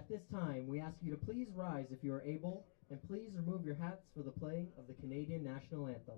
At this time, we ask you to please rise if you are able, and please remove your hats for the playing of the Canadian National Anthem.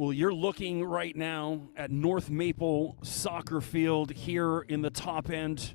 Well, you're looking right now at North Maple Soccer Field here in the top end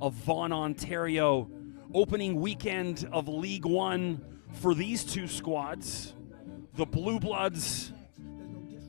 of Vaughan, Ontario. Opening weekend of League One for these two squads. The Blue Bloods,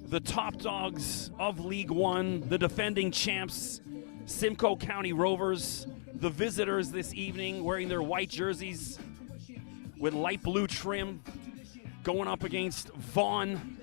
the top dogs of League One, the defending champs, Simcoe County Rovers. The visitors this evening wearing their white jerseys with light blue trim, going up against Vaughn,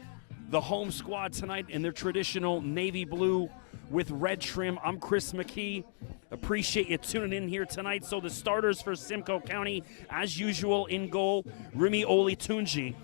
the home squad tonight in their traditional navy blue with red trim. I'm Chris McKee. Appreciate you tuning in here tonight. So the starters for Simcoe County, as usual, in goal, Remy Olitunji.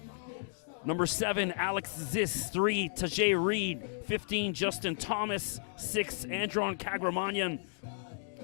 Number 7, Alex Ziss. 3, Tajay Reed. 15, Justin Thomas. 6, Andron Cagramanyan.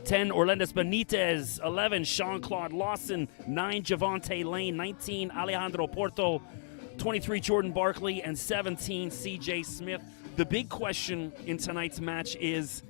10, Orlandes Benitez. 11, Sean-Claude Lawson. 9, Javante Lane. 19, Alejandro Porto. 23, Jordan Barkley, and 17, CJ Smith. The big question in tonight's match is,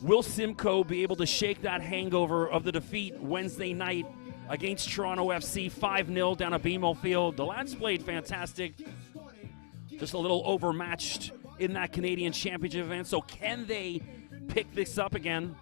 will Simcoe be able to shake that hangover of the defeat Wednesday night against Toronto FC 5-0 down at BMO Field? The lads played fantastic, just a little overmatched in that Canadian Championship event. So can they pick this up again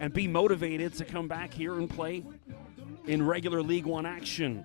and be motivated to come back here and play in regular League One action?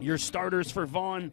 Your starters for Vaughan: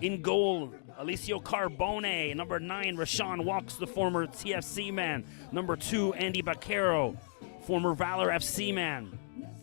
in goal, Alicio Carbone. Number 9, Rashawn Walks, the former TFC man. Number 2, Andy Baquero, former Valor FC man.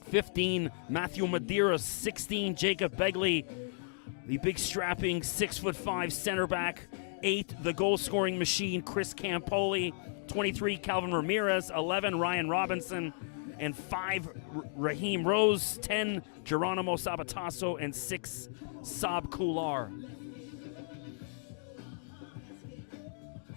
15, Matthew Medeiros. 16, Jacob Begley, the big strapping 6'5" center back. 8, the goal-scoring machine, Chris Campoli. 23, Calvin Ramirez. 11, Ryan Robinson. And 5, Raheem Rose. 10, Geronimo Sabatasso. And 6, Saab Kular.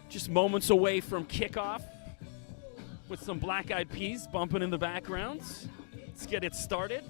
Just moments away from kickoff with some Black Eyed Peas bumping in the background. Let's get it started.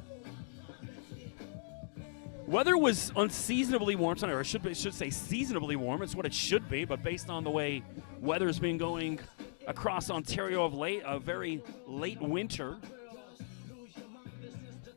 Weather was unseasonably warm tonight, or I should say seasonably warm. It's what it should be, but based on the way weather's been going across Ontario of late, a very late winter.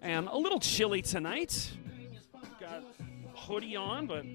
And a little chilly tonight. Got a hoodie on, but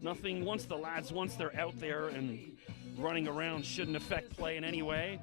nothing, once they're out there and running around, shouldn't affect play in any way.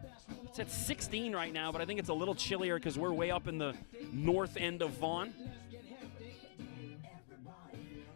It's at 16 right now, but I think it's a little chillier because we're way up in the north end of Vaughan.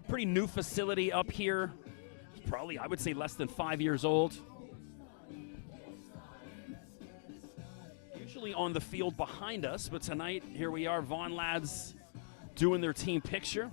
Pretty new facility up here. It's probably, I would say, less than 5 years old. Usually on the field behind us, but tonight, here we are, Vaughan lads doing their team picture.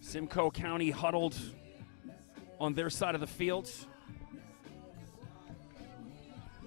Simcoe County huddled on their side of the field.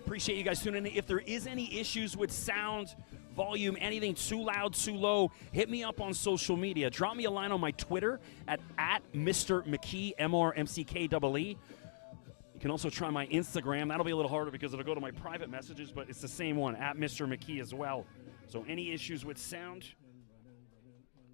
Appreciate you guys tuning in. If there is any issues with sound, volume, anything too loud, too low, hit me up on social media. Drop me a line on my Twitter at Mr. McKee, MRMCKEE. You can also try my Instagram. That'll be a little harder because it'll go to my private messages, but it's the same one, at Mr. McKee as well. So any issues with sound,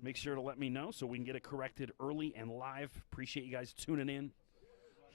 make sure to let me know so we can get it corrected early and live. Appreciate you guys tuning in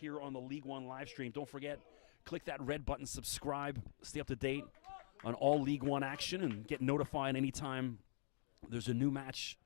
here on the League One live stream. Don't forget, click that red button, subscribe, stay up to date on all League One action, and get notified anytime there's a new match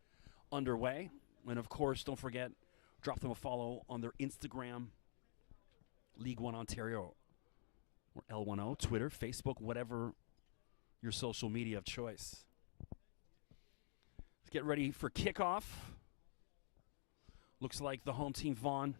underway. And, of course, don't forget, drop them a follow on their Instagram, League One Ontario, or L1O, Twitter, Facebook, whatever your social media of choice. Let's get ready for kickoff. Looks like the home team, Vaughn,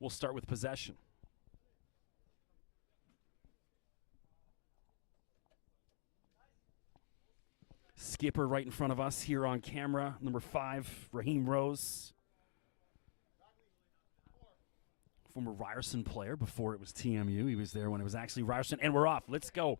will start with possession. Skipper right in front of us here on camera, number 5, Raheem Rose. Former Ryerson player before it was TMU. He was there when it was actually Ryerson. And we're off. Let's go.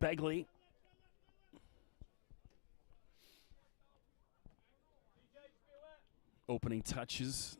Begley. Opening touches.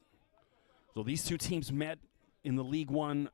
So these two teams met in the League One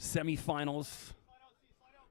semifinals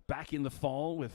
back in the fall, with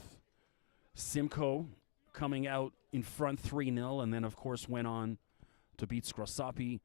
Simcoe coming out in front 3-0, and then, of course, went on to beat Scrosapi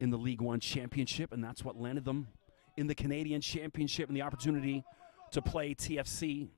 in the League One championship, and that's what landed them in the Canadian championship and the opportunity to play TFC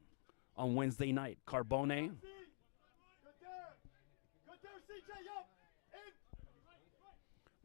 on Wednesday night. Carbone.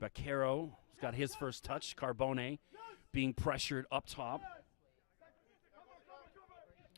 Baquero has got his first touch. Carbone being pressured up top.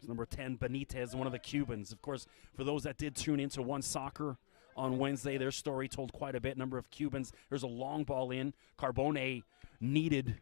Number 10, Benitez, one of the Cubans. Of course, for those that did tune into One Soccer on Wednesday, their story told quite a bit. Number of Cubans. There's a long ball in. Carbone needed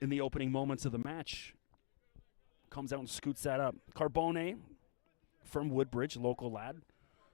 in the opening moments of the match. Comes out and scoots that up. Carbone from Woodbridge, local lad.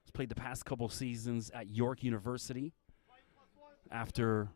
Has played the past couple seasons at York University after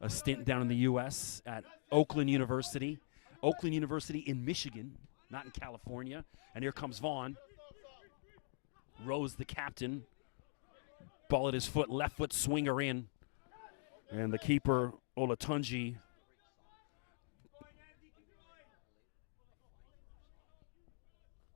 a stint down in the U.S. at Oakland University. Oakland University in Michigan, not in California. And here comes Vaughn. Rose, the captain. Ball at his foot, left foot swinger in. And the keeper, Olatunji,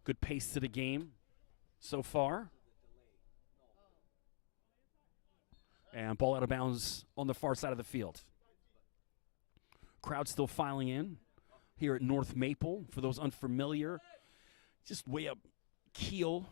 good pace to the game so far. And ball out of bounds on the far side of the field. Crowd still filing in here at North Maple. For those unfamiliar, just way up Kiel.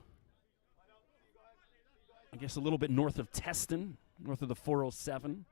I guess a little bit north of Teston, north of the 407.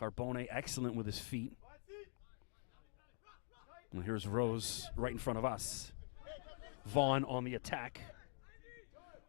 Carbone excellent with his feet. And here's Rose right in front of us. Vaughn on the attack.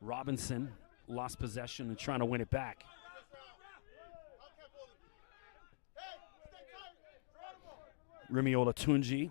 Robinson lost possession and trying to win it back. Remy Olatunji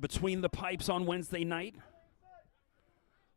between the pipes on Wednesday night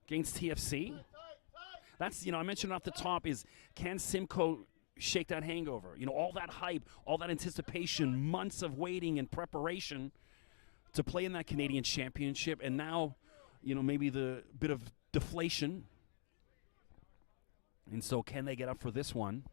against TFC. That's, I mentioned off the top, is can Simcoe shake that hangover? All that hype, all that anticipation, months of waiting and preparation to play in that Canadian championship, and now, maybe the bit of deflation. And so can they get up for this one?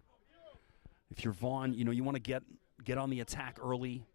If you're Vaughn, you want to get on the attack early.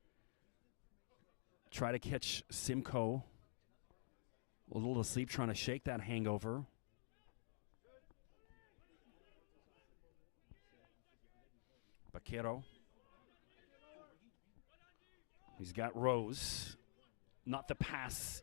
Try to catch Simcoe a little asleep, trying to shake that hangover. Baquero. He's got Rose. Not the pass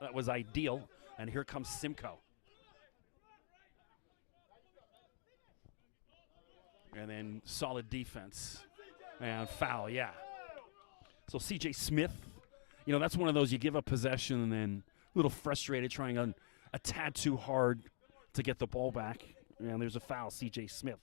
that was ideal. And here comes Simcoe. And then solid defense. And foul, yeah. So C.J. Smith, that's one of those you give up possession and then a little frustrated trying a tad too hard to get the ball back. And there's a foul, C.J. Smith.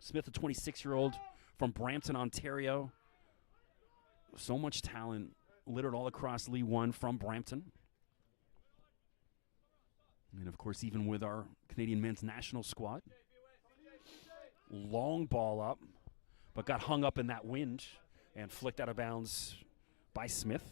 Smith, a 26-year-old from Brampton, Ontario. So much talent littered all across League One from Brampton. And, of course, even with our Canadian men's national squad. Long ball up, but got hung up in that wind and flicked out of bounds by Smith.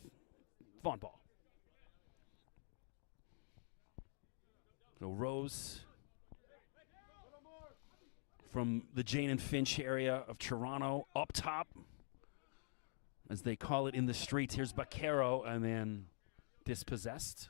Vaughn ball. So Rose from the Jane and Finch area of Toronto, up top, as they call it in the streets. Here's Baquero, and then dispossessed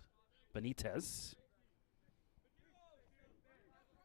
Benitez.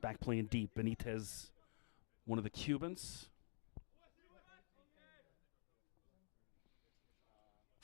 Back playing deep. Benitez, one of the Cubans.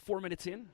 4 minutes in.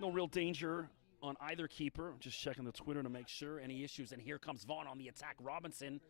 No real danger on either keeper. Just checking the Twitter to make sure. Any issues? And here comes Vaughn on the attack. Robinson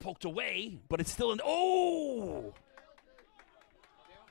poked away, but it's still an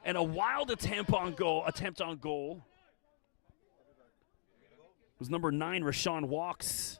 and a wild attempt on goal. It was number 9, Rashawn Walks.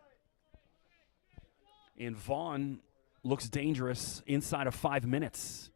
And Vaughn looks dangerous inside of 5 minutes.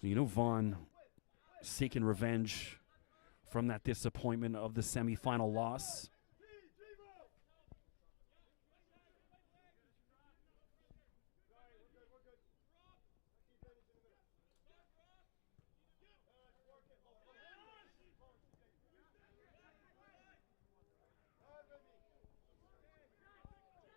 So you know Vaughn seeking revenge from that disappointment of the semifinal loss.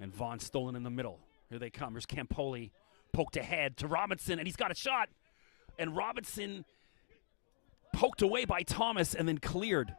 And Vaughn stolen in the middle. Here they come. There's Campoli poked ahead to Robinson, and he's got a shot. And Robinson poked away by Thomas and then cleared.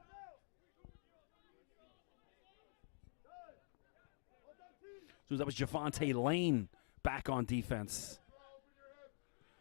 So that was Javante Lane back on defense.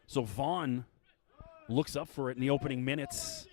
So Vaughn looks up for it in the opening minutes.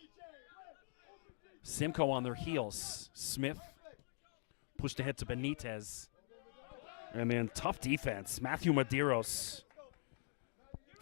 Simcoe on their heels. Smith pushed ahead to Benitez. And then tough defense. Matthew Medeiros,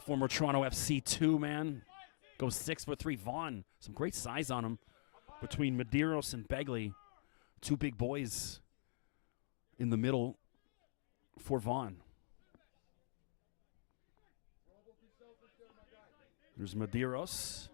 former Toronto FC 2 man, goes 6'3". Vaughn, some great size on him between Medeiros and Begley. 2 big boys in the middle for Vaughn. There's Medeiros.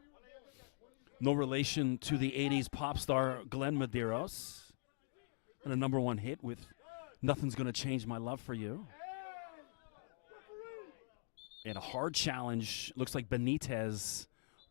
No relation to the 80s pop star Glenn Medeiros. And a #1 hit with Nothing's Gonna Change My Love for You. And a hard challenge. Looks like Benitez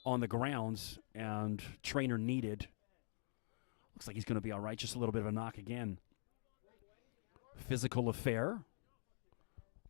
on the ground and trainer needed. Looks like he's going to be all right. Just a little bit of a knock again. Physical affair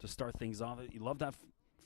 to start things off. You love that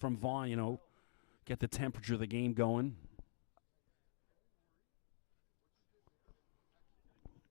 from Vaughn, you know. Get the temperature of the game going.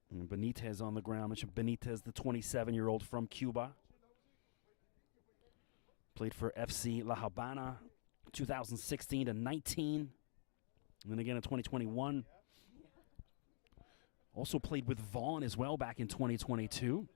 And Benitez on the ground. Benitez, the 27-year-old from Cuba. Played for FC La Habana 2016 to 19. And then again in 2021. Also played with Vaughn as well back in 2022.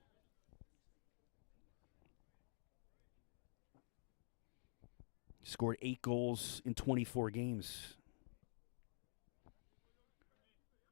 Scored 8 goals in 24 games.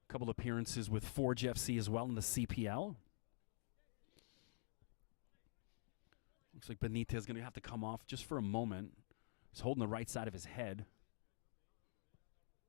Couple appearances with Forge FC as well in the CPL. Looks like Benitez is going to have to come off just for a moment. He's holding the right side of his head.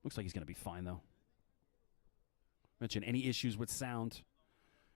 Looks like he's going to be fine, though. Mention any issues with sound,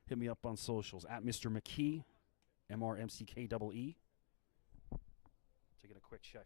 hit me up on socials. At Mr. McKee, MRMCKEE. Taking a quick check.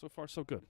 So far, so good.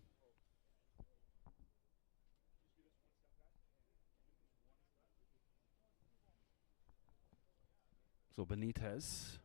So Benitez.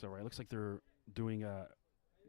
So right, looks like they're doing a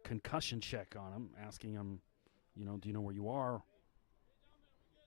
concussion check on him, asking him, you know, do you know where you are?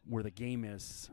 Where the game is.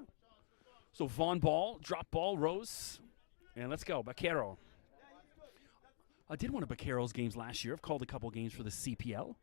So Vaughn ball, drop ball, Rose, and let's go. Baquero. I did one of Baquero's games last year. I've called a couple games for the CPL.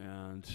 And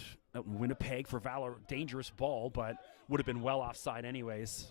Winnipeg for Valor, dangerous ball, but would have been well offside anyways.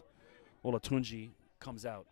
Olatunji comes out.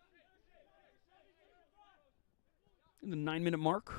In the 9-minute mark,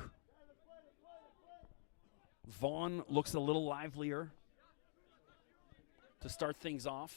Vaughn looks a little livelier to start things off.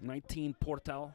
19 Portal.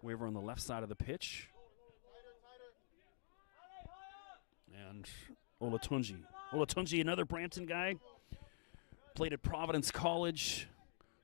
Waiver on the left side of the pitch. And Olatunji. Olatunji, another Brampton guy. Played at Providence College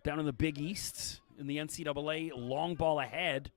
down in the Big East in the NCAA. Long ball ahead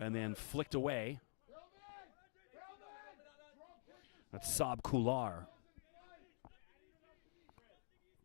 and then flicked away. That's Saab Kular.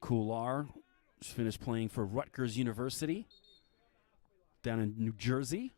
Kular Just finished playing for Rutgers University down in New Jersey.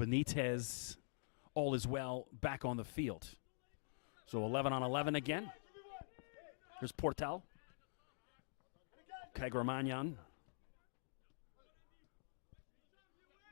Benitez, all is well, back on the field. So 11 on 11 again. Here's Portal. Kagramanyan.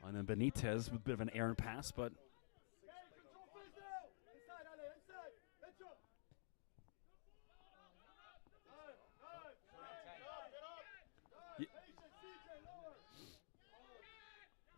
And then Benitez with a bit of an errant pass, but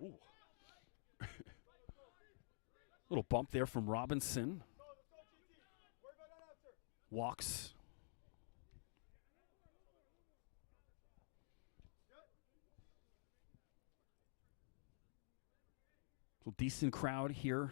ooh. Little bump there from Robinson. Walks. So decent crowd here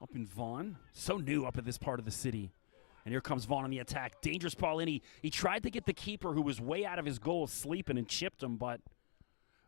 up in Vaughn. So new up in this part of the city. And here comes Vaughn on the attack. Dangerous ball in. He tried to get the keeper, who was way out of his goal, sleeping, and chipped him, but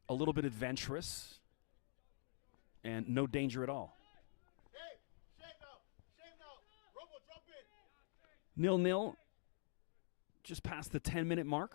a little bit adventurous. And no danger at all. 0-0. Just past the 10-minute mark.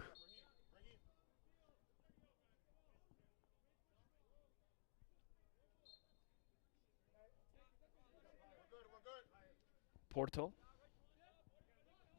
Porto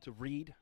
to Reed.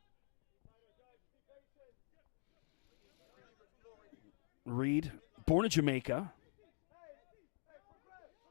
Reed, born in Jamaica.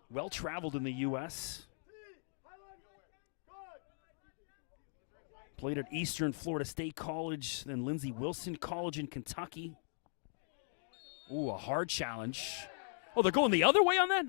Well-traveled in the U.S. Played at Eastern Florida State College, then Lindsey Wilson College in Kentucky. Ooh, a hard challenge. Oh, they're going the other way on that?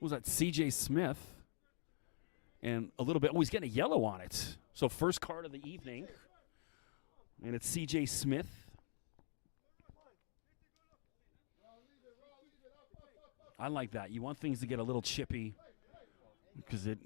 What was that, C.J. Smith? And a little bit, oh, he's getting a yellow on it. So first card of the evening. And it's C.J. Smith. I like that. You want things to get a little chippy because it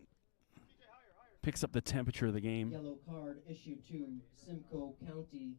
picks up the temperature of the game. Yellow card issued to Simcoe County.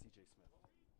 C.J.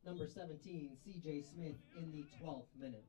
Smith. Number 17, C.J. Smith in the 12th minute.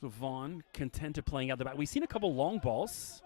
So Vaughn content to playing out the back. We've seen a couple long balls,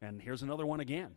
and here's another one again.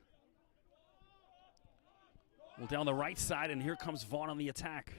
Well, down the right side, and here comes Vaughn on the attack.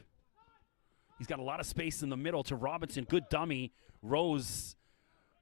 He's got a lot of space in the middle to Robinson. Good dummy. Rose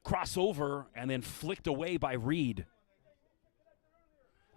crossover and then flicked away by Reed.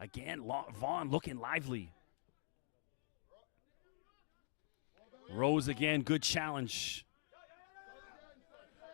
Again, Vaughn looking lively. Rose again, good challenge.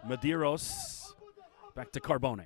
Medeiros back to Carbone.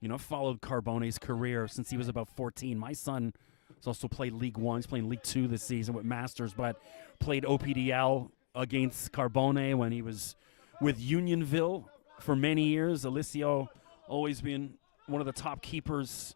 You know, I've followed Carbone's career since he was about 14. My son has also played League One. He's playing League Two this season with Masters, but played OPDL against Carbone when he was with Unionville for many years. Alicio always been one of the top keepers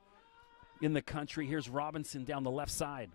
in the country. Here's Robinson down the left side.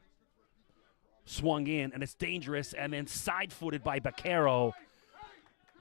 Swung in, and it's dangerous, and then side-footed by Baquero,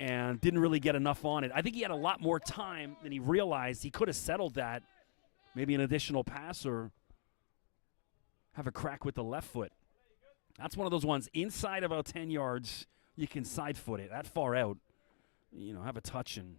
and didn't really get enough on it. I think he had a lot more time than he realized. He could have settled that, maybe an additional pass or have a crack with the left foot. That's one of those ones inside about 10 yards, you can side foot it. That far out, you know, have a touch and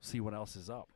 see what else is up.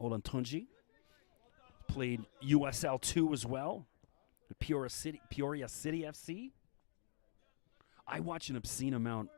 Olantunji played USL 2 as well. The Peoria City FC. I watch an obscene amount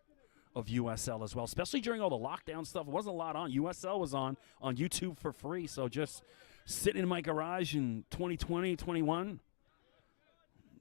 of USL as well, especially during all the lockdown stuff. It wasn't a lot on. USL was on YouTube for free, so just sitting in my garage in 2020, 21,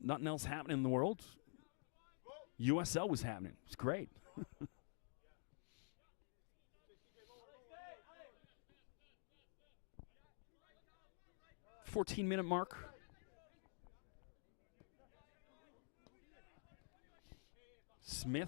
nothing else happening in the world. USL was happening. It's great. 14-minute mark. Smith.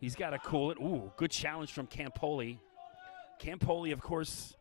He's got to cool it. Ooh, good challenge from Campoli. Campoli, of course,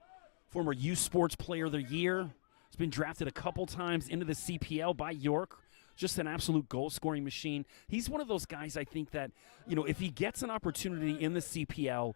former U Sports Player of the Year. Has been drafted a couple times into the CPL by York. Just an absolute goal-scoring machine. He's one of those guys, I think, that, you know, if he gets an opportunity in the CPL,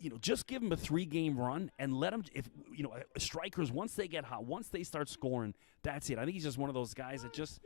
you know, just give him a 3-game run and let him, if, you know, strikers, once they get hot, once they start scoring, that's it. I think he's just one of those guys that just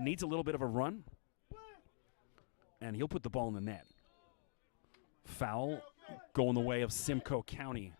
needs a little bit of a run, and he'll put the ball in the net. Foul going the way of Simcoe County.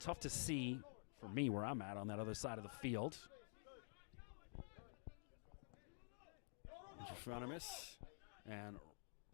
Tough to see for me where I'm at on that other side of the field. Geronimo's and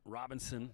Robinson.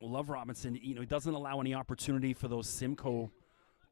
Love Robinson. You know, he doesn't allow any opportunity for those Simcoe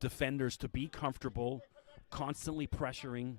defenders to be comfortable, constantly pressuring.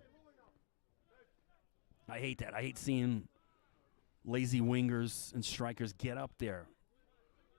I hate that. I hate seeing lazy wingers and strikers get up there,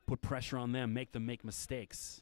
put pressure on them, make them make mistakes.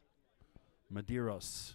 Medeiros.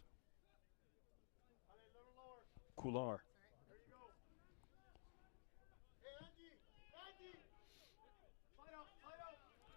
Coular.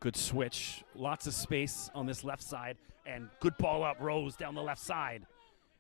Good switch. Lots of space on this left side. And good ball up, Rose down the left side.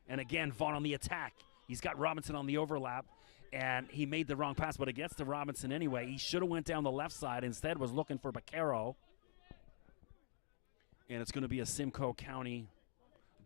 And again, Vaughn on the attack. He's got Robinson on the overlap. And he made the wrong pass, but it gets to Robinson anyway. He should have went down the left side. Instead was looking for Baquero. And it's going to be a Simcoe County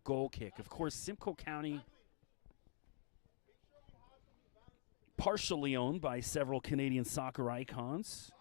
goal kick. Of course, Simcoe County partially owned by several Canadian soccer icons,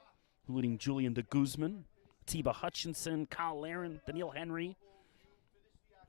including Julian de Guzman, Tiba Hutchinson, Kyle Laren, Daniil Henry,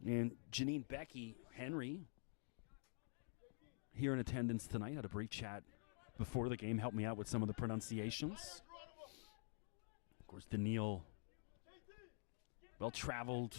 and Janine Becky Henry. Here in attendance tonight. Had a brief chat before the game. Helped me out with some of the pronunciations. Of course, Daniil, well-traveled.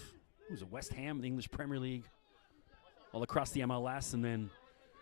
He was at West Ham in the English Premier League, all across the MLS, and then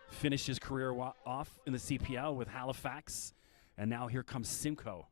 finished his career off in the CPL with Halifax. And now here comes Simcoe.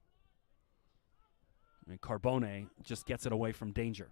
And Carbone just gets it away from danger.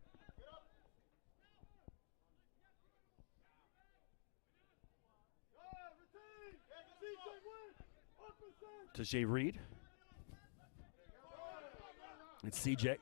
To Jay Reed. It's CJ.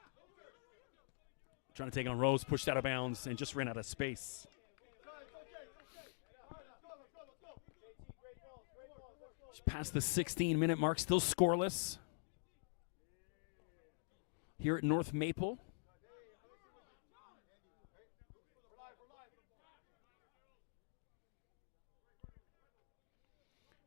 Trying to take on Rose, pushed out of bounds, and just ran out of space. Just past the 16-minute mark, still scoreless. Here at North Maple.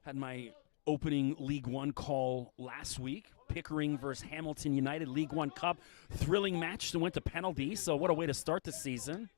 Had my opening League One call last week. Pickering versus Hamilton United League One Cup. Thrilling match that went to penalties, so what a way to start the season.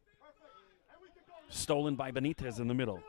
Stolen by Benitez in the middle.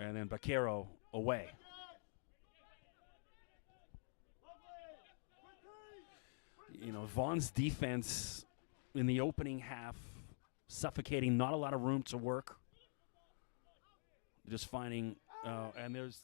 And then Baquero away. You know, Vaughn's defense in the opening half, suffocating, not a lot of room to work. Just finding, and there's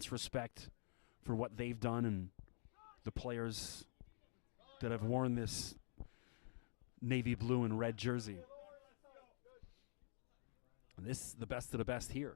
immense respect for what they've done and the players that have worn this navy blue and red jersey. And this is the best of the best here.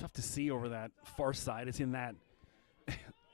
Tough to see over that far side. It's in that,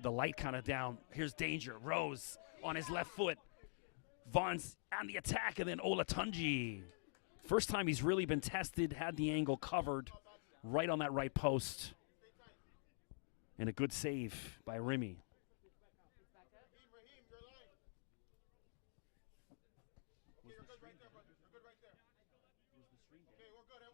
the light kind of down. Here's danger. Rose on his left foot. Vaughn's on the attack, and then Olatunji. First time he's really been tested, had the angle covered right on that right post. And a good save by Remy.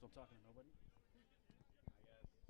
So I'm talking to nobody?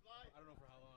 I don't know for how long.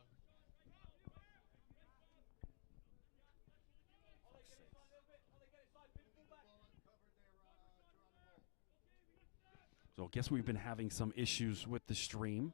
So I guess we've been having some issues with the stream.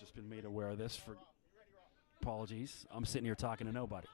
Just been made aware of this. For apologies. I'm sitting here talking to nobody.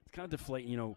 It's kind of deflating, you know.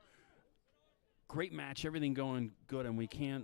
Great match, everything going good, and we can't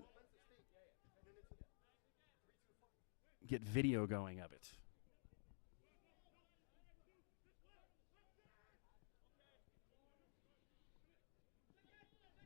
get video going of it.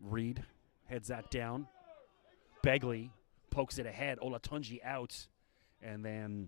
Reed heads that down. Begley pokes it ahead. Olatunji out. And then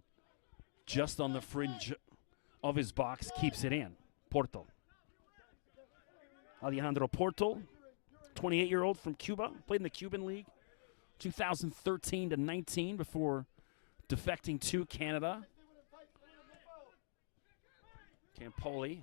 just on the fringe of his box, keeps it in. Porto. Alejandro Porto, 28-year-old from Cuba. Played in the Cuban League 2013 to 19 before defecting to Canada. Campoli.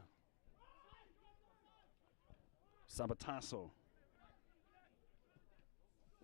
Sabatasso.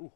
Ooh.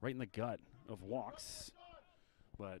Right in the gut of Walks. But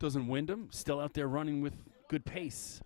doesn't wind him. Still out there running with good pace.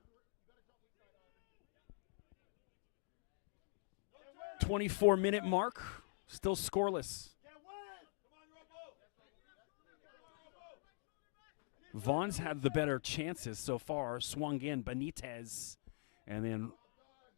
24-minute mark. Still scoreless. Vaughn's had the better chances so far. Swung in Benitez. And then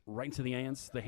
right into the hands of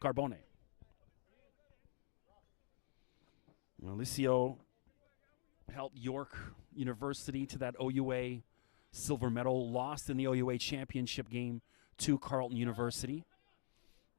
Carbone. Alicio helped York University to that OUA silver medal. Lost in the OUA championship game to Carleton University.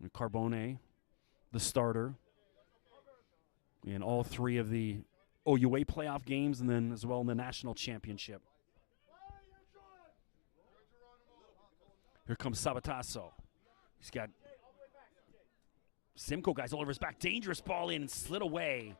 And Carbone, the starter, in all three of the OUA playoff games, and then as well in the national championship. Here comes Sabatasso. He's got Simcoe guys all over his back. Dangerous ball in and slid away.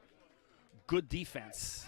Good defense.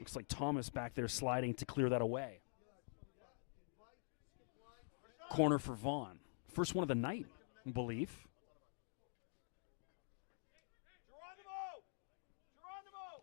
Looks like Thomas back there sliding to clear that away. Corner for Vaughn. First one of the night, I believe.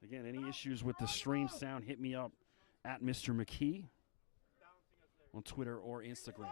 Again, any issues with the stream sound, hit me up at Mr. McKee on Twitter or Instagram.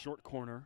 Short corner.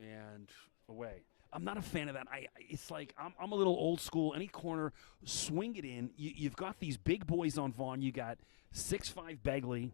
And away. I'm not a fan of that. It's like I'm a little old school. Any corner, swing it in. You've got these big boys on Vaughn. You got 6'5" Begley,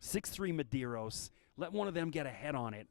6'3" Medeiros. Let one of them get ahead on it.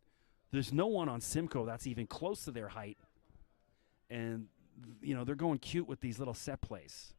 There's no one on Simcoe that's even close to their height. And, you know, they're going cute with these little set plays.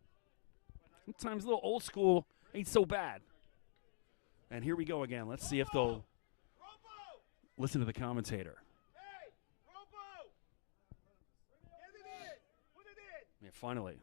Sometimes a little old school ain't so bad. And here we go again. Let's see if they'll listen to the commentator. Yeah, finally.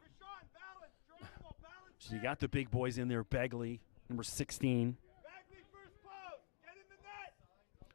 So you got the big boys in there. Begley, number 16.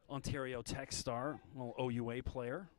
Ontario Tech star, little OUA player.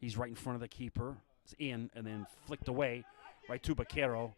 He's right in front of the keeper. It's in and then flicked away right to Baquero.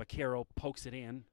Baquero pokes it in,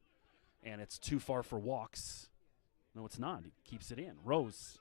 and it's too far for Walks. No, it's not. He keeps it in. Rose.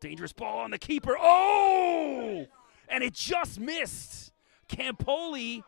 Dangerous ball on the keeper. Oh! And it just missed. Campoli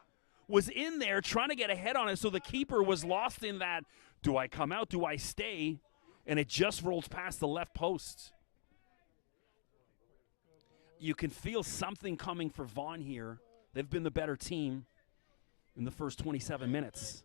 was in there trying to get ahead on it, so the keeper was lost in that, do I come out, do I stay? And it just rolls past the left post. you can feel something coming for Vaughn here. They've been the better team in the first 27 minutes.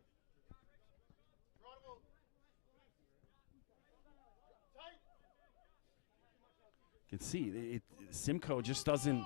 You can see Simcoe just doesn't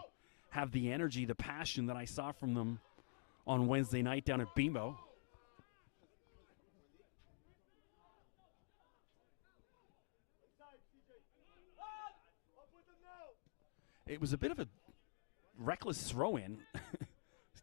have the energy, the passion that I saw from them on Wednesday night down at BMO. It was a bit of a reckless throw-in.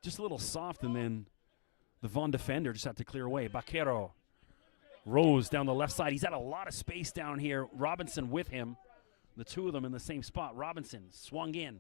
Just a little soft, and then the Vaughn defender just had to clear away. Baquero rose down the left side. He's had a lot of space down here. Robinson with him. The two of them in the same spot. Robinson swung in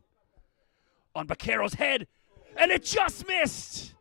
on Baquero's head, and it just missed.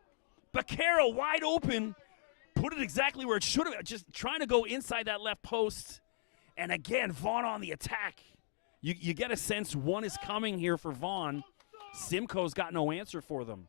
Baquero wide open, put it exactly where it should have, just trying to go inside that left post. And again, Vaughn on the attack. You get a sense one is coming here for Vaughn. Simcoe's got no answer for them.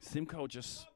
Simcoe just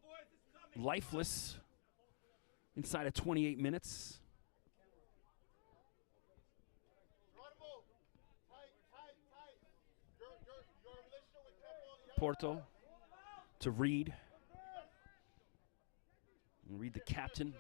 lifeless inside of 28 minutes. Porto to Reed. And Reed, the captain.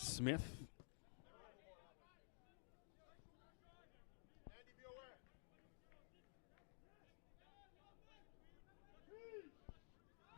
Smith.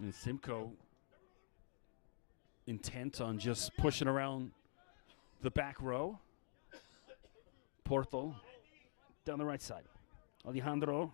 And Simcoe intent on just pushing around the back row. Porto down the right side. Alejandro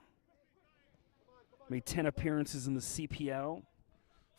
made 10 appearances in the CPL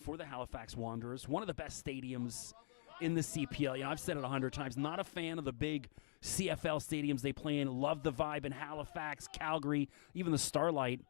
for the Halifax Wanderers. One of the best stadiums in the CPL. You know, I've said it 100 times. Not a fan of the big CFL stadiums they play in. Love the vibe in Halifax, Calgary, even the Starlight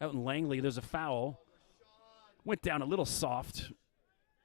out in Langley. There's a foul. Went down a little soft,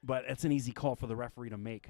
but it's an easy call for the referee to make.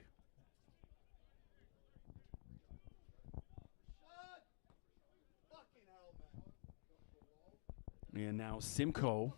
And now Simcoe,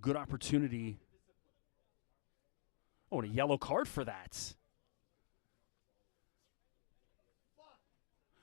good opportunity. Oh, and a yellow card for that.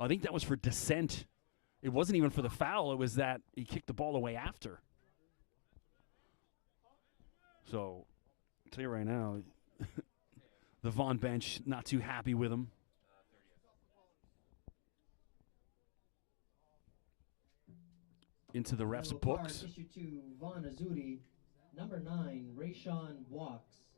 I think that was for dissent. It wasn't even for the foul. It was that he kicked the ball away after. So, I'll tell you right now, the Vaughn bench not too happy with him. Into the refs' books. Issue to Vaughan Azzurri, number 9, Rayshawn walks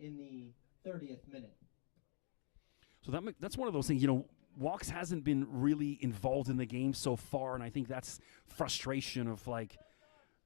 in the 30th minute. So that's one of those things, you know, Walks hasn't been really involved in the game so far, and I think that's frustration of, like,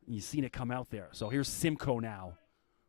you've seen it come out there. So here's Simcoe now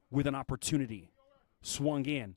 with an opportunity. Swung in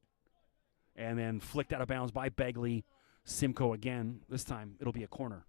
and then flicked out of bounds by Begley. Simcoe again. This time it'll be a corner.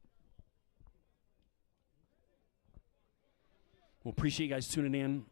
Well, appreciate you guys tuning in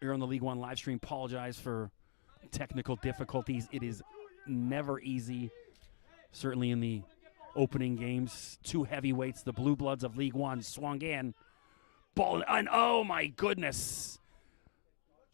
here on the League One live stream. Apologize for technical difficulties. It is never easy, certainly in the opening games. Two heavyweights, the Blue Bloods of League One, swung in. Ball, and oh my goodness.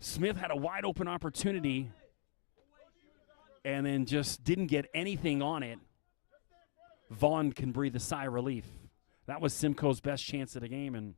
Smith had a wide open opportunity and then just didn't get anything on it. Vaughn can breathe a sigh of relief. That was Simcoe's best chance of the game, and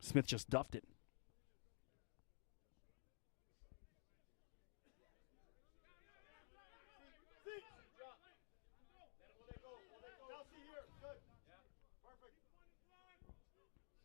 Smith just duffed it.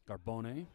Carbone.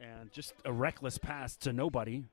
And just a reckless pass to nobody.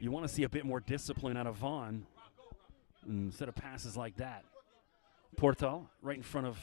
You want to see a bit more discipline out of Vaughn instead of passes like that. Portal right in front of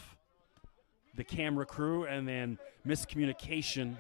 the camera crew, and then miscommunication.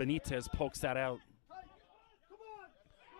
Benitez pokes that out.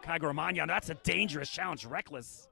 Kagramagnan, that's a dangerous challenge, reckless.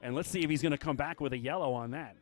And let's see if he's going to come back with a yellow on that.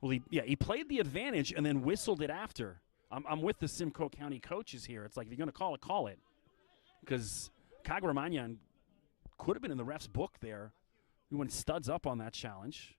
Well, he played the advantage and then whistled it after. I'm with the Simcoe County coaches here. It's like, if you're going to call it, call it. Because Kagramagnan could have been in the ref's book there. He went studs up on that challenge.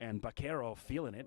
And Baquero feeling it.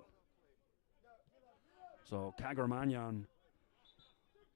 So Kagarmanyan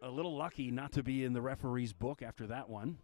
a little lucky not to be in the referee's book after that one.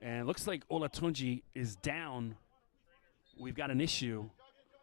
And it looks like Olatunji is down. We've got an issue.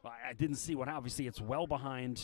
I didn't see what. Obviously, it's well behind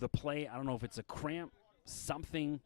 the play. I don't know if it's a cramp, something.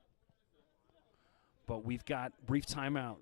But we've got brief timeout.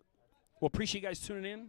Well, appreciate you guys tuning in.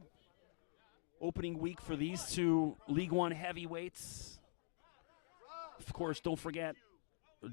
Opening week for these two League One heavyweights. Of course, don't forget,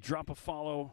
drop a follow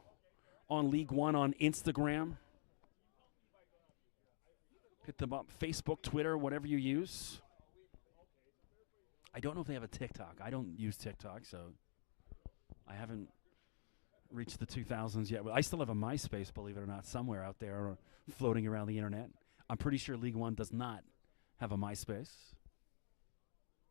on League One on Instagram. Hit them up, Facebook, Twitter, whatever you use. I don't know if they have a TikTok. I don't use TikTok, so I haven't reached the 2000s yet. But I still have a MySpace, believe it or not, somewhere out there floating around the internet. I'm pretty sure League One does not have a MySpace.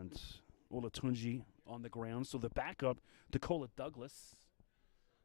And Olatunji on the ground. So the backup, Decola Douglas,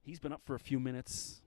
he's been up for a few minutes,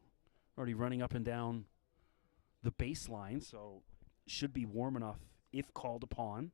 already running up and down the baseline, so should be warm enough if called upon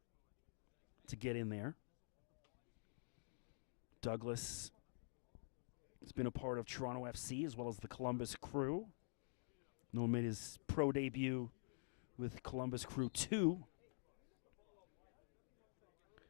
to get in there. Douglas has been a part of Toronto FC as well as the Columbus Crew. Noah made his pro debut with Columbus Crew 2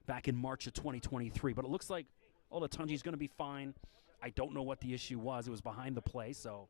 back in March of 2023. But it looks like Olatunji's going to be fine. I don't know what the issue was. It was behind the play, so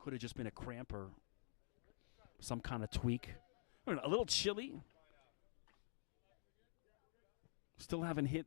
could have just been a cramp or some kind of tweak. A little chilly. Still haven't hit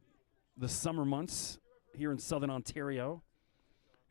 the summer months here in Southern Ontario.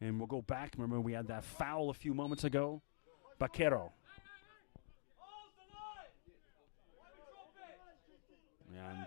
And we'll go back. Remember, we had that foul a few moments ago. Baquero. And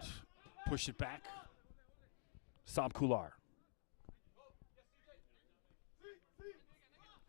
push it back. Saab Kular.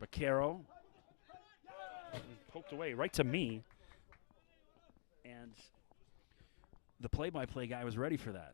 Baquero. Poked away right to me. And the play-by-play guy was ready for that.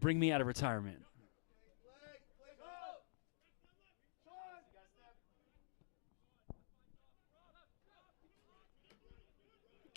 Bring me out of retirement.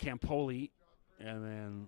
Campoli, and then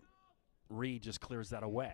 Reed just clears that away.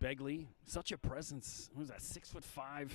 Begley, such a presence. What was that, 6'5"?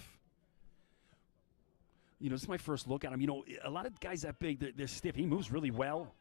You know, this is my first look at him. You know, a lot of guys that big, they're stiff. He moves really well,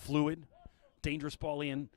fluid, dangerous ball in,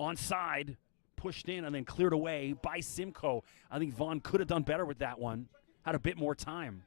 onside, pushed in, and then cleared away by Simcoe. I think Vaughn could have done better with that one, had a bit more time.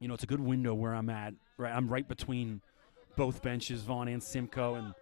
You know, it's a good window where I'm at. Right, I'm right between both benches, Vaughn and Simcoe, and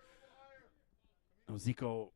Zico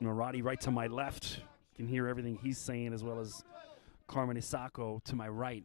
Marati right to my left. Can hear everything he's saying, as well as Carmen Isako to my right.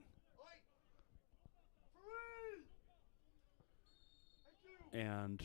And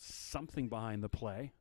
something behind the play.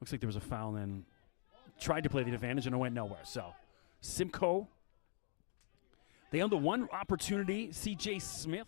Looks like there was a foul, and then tried to play the advantage, and it went nowhere. So Simcoe, they had the one opportunity. C.J. Smith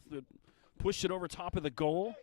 pushed it over top of the goal.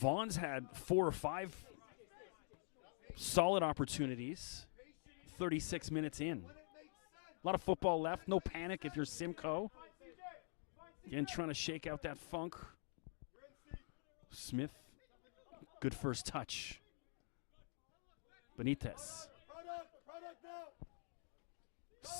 Vaughn's had 4 or 5 solid opportunities. 36 minutes in. A lot of football left. No panic if you're Simcoe. Again, trying to shake out that funk. Smith, good first touch. Benitez.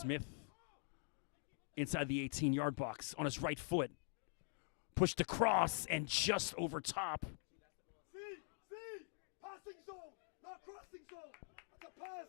Smith inside the 18-yard box on his right foot. Pushed across and just over top. Passing zone, not crossing zone. That's a pass.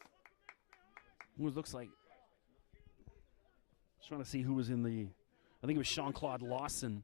Who it looks like. Just trying to see who was in the, I think it was Jean-Claude Lawson.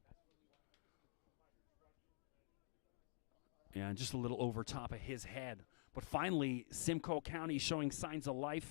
And just a little over top of his head. But finally, Simcoe County showing signs of life.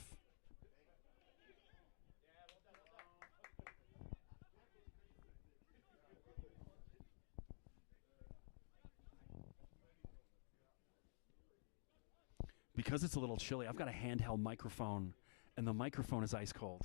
Because it's a little chilly, I've got a handheld microphone, and the microphone is ice cold.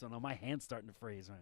So now my hand's starting to freeze, right?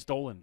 Stolen.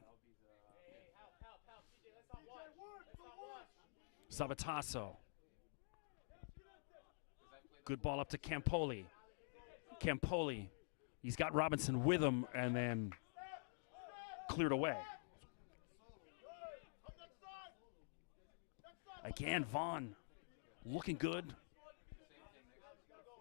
Sabatasso. Good ball up to Campoli. Campoli. He's got Robinson with him and then cleared away. Again, Vaughn looking good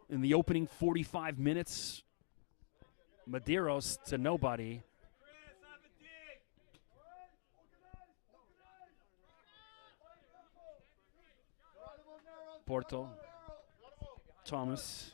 in the opening 45 minutes. Medeiros to nobody. Porto. Thomas.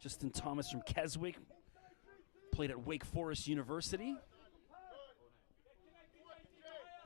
Justin Thomas from Keswick. Played at Wake Forest University.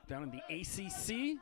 Down in the ACC.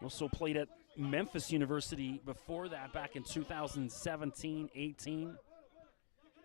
Also played at Memphis University before that, back in 2017, 18.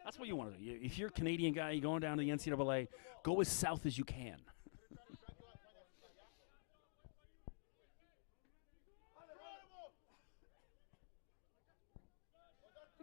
That's what you want to do. If you're a Canadian guy, you're going down to the NCAA, go as south as you can.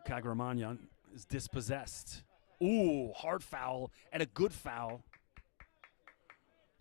Kagramanyan is dispossessed. Ooh, hard foul and a good foul.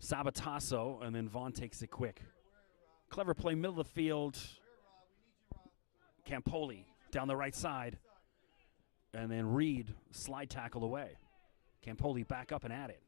Sabatasso, and then Vaughn takes it quick. Clever play, middle of the field. Campoli down the right side. And then Reed, slide tackle away. Campoli back up and at it.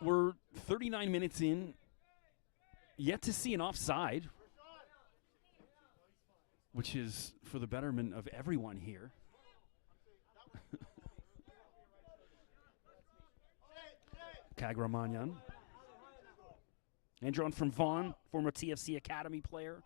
We're 39 minutes in. Yet to see an offside, which is for the betterment of everyone here. Kagramanyan. Andron from Vaughn, former TFC Academy player.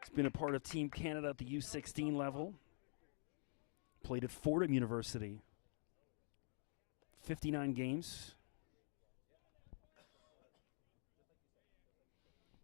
He's been a part of Team Canada at the U16 level. Played at Fordham University. 59 games.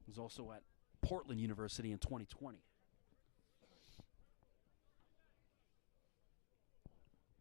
Was also at Portland University in 2020.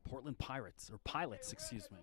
Portland Pirates, or Pilots, excuse me.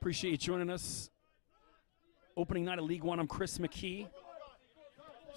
Appreciate you joining us. Opening night of League One, I'm Chris McKee.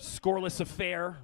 Scoreless affair.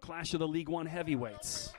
Clash of the League One heavyweights.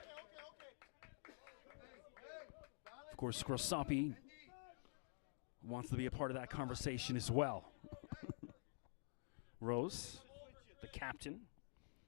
Of course, Grossopi wants to be a part of that conversation as well. Rose, the captain.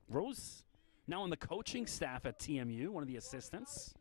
Rose, now on the coaching staff at TMU, one of the assistants.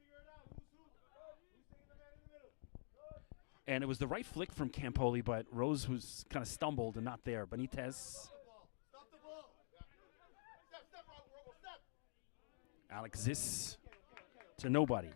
And it was the right flick from Campoli, but Rose was kind of stumbled and not there. Benitez. Alexis to nobody.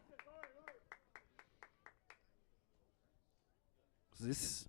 This,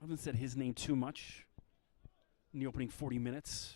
I haven't said his name too much in the opening 40 minutes.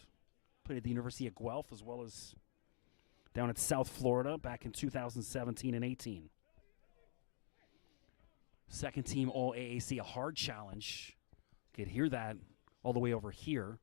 Played at the University of Guelph as well as down at South Florida back in 2017 and 18. Second team All AAC, a hard challenge. Could hear that all the way over here.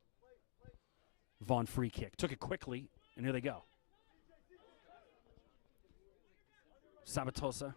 Vaughn free kick. Took it quickly, and here they go. Sabatosa.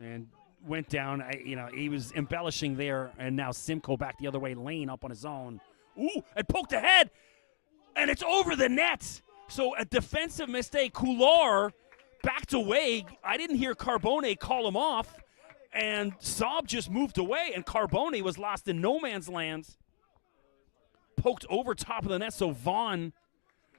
And went down, he was embellishing there, and now Simcoe back the other way, lane up on his own. Ooh, and poked ahead, and it's over the net. So a defensive mistake. Couloir backed away. I didn't hear Carbone call him off, and Saab just moved away, and Carbone was lost in no man's land. Poked over top of the net, so Vaughn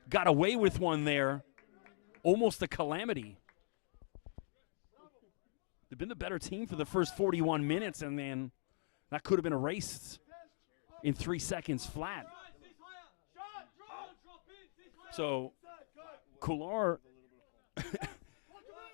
got away with one there. Almost a calamity. They've been the better team for the first 41 minutes, and then that could have been erased in 3 seconds flat. So Couloir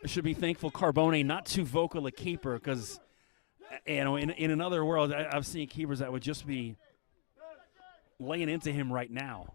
should be thankful Carbone not too vocal a keeper, because in another world I've seen keepers that would just be laying into him right now.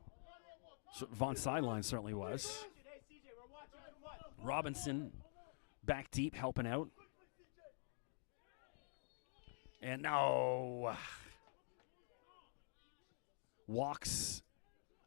So Vaughn's sideline certainly was. Robinson back deep helping out. And no. Walks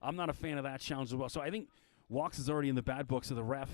I'm not a fan of that challenge as well. So I think Walks is already in the bad books of the ref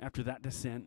after that dissent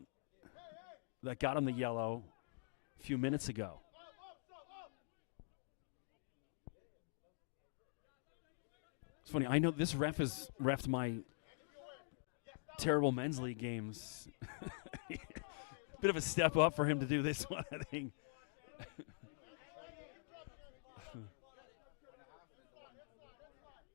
that got him the yellow a few minutes ago. It's funny, I know this ref has reffed my terrible men's league games. Bit of a step up for him to do this one, I think.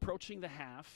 Approaching the half,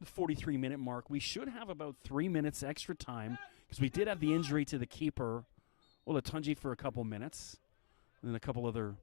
the 43-minute mark. We should have about 3 minutes extra time because we did have the injury to the keeper, Olatunji, for a couple minutes, and then a couple other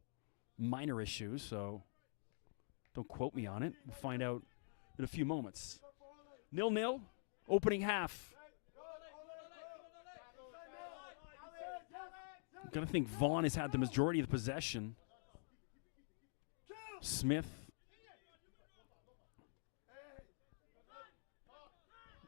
minor issues, so don't quote me on it. We'll find out in a few moments. 0-0, opening half. I'm going to think Vaughn has had the majority of the possession. Smith.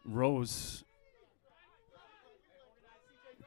Rose.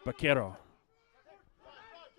Baquero.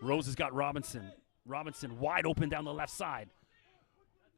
Rose has got Robinson. Robinson wide open down the left side.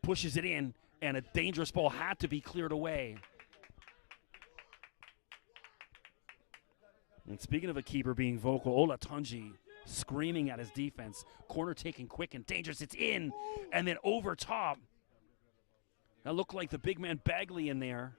Pushes it in, and a dangerous ball had to be cleared away. And speaking of a keeper being vocal, Olatunji screaming at his defense. Corner taken quick and dangerous. It's in, and then over top. That looked like the big man Bagley in there.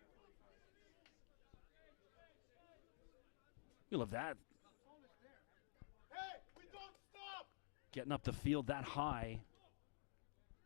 You love that. Getting up the field that high.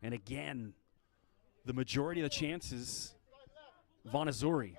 And again, the majority of the chances, Vaughan Azzurri.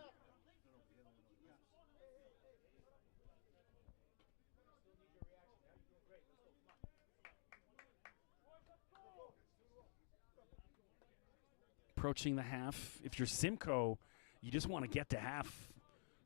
Approaching the half. If you're Simcoe, you just want to get to half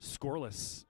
scoreless.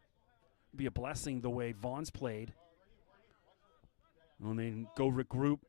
Be a blessing the way Vaughn's played. And then go regroup.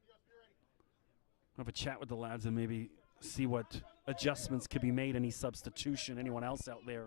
Have a chat with the lads and maybe see what adjustments could be made. Any substitution, anyone else out there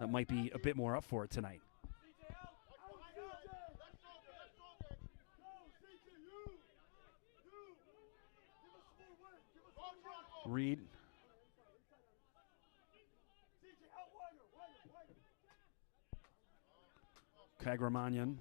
that might be a bit more up for it tonight. Reed. Kagramanyan.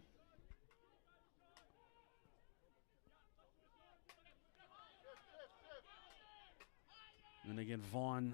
And again, Vaughn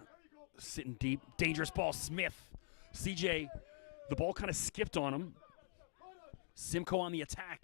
sitting deep. Dangerous ball, Smith. CJ, the ball kind of skipped on him. Simcoe on the attack.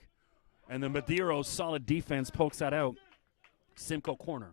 And then Madeiro's solid defense pokes that out. Simcoe corner.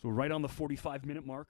So right on the 45-minute mark.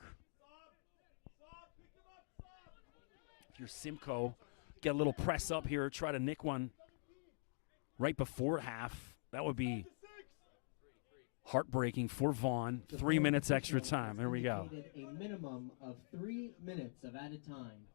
If you're Simcoe, get a little press up here, try to nick one right before half. That would be heartbreaking for Vaughn. 3 minutes extra time. There we go. A minimum of 3 minutes of added time.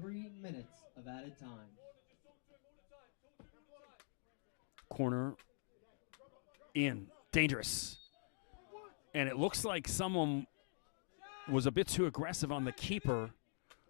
3 minutes of added time. Corner in. Dangerous. And it looks like someone was a bit too aggressive on the keeper,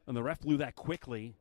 and the ref blew that quickly.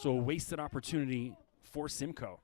So a wasted opportunity for Simcoe.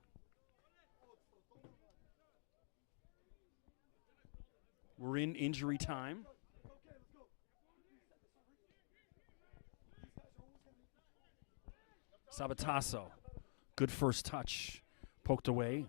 We're in injury time. Sabatasso, good first touch, poked away.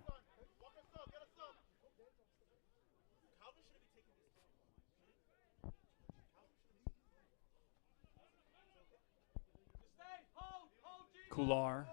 Kular.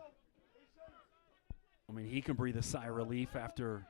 I mean, he can breathe a sigh of relief after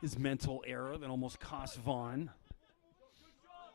his mental error that almost cost Vaughn.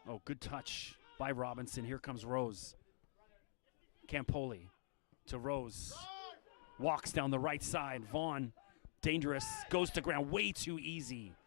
Oh, good touch by Robinson. Here comes Rose. Campoli to Rose. Walks down the right side. Vaughn, dangerous, goes to ground way too easy.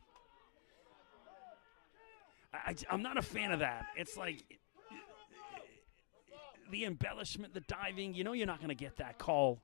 I'm not a fan of that. It's like the embellishment, the diving. You know you're not going to get that call.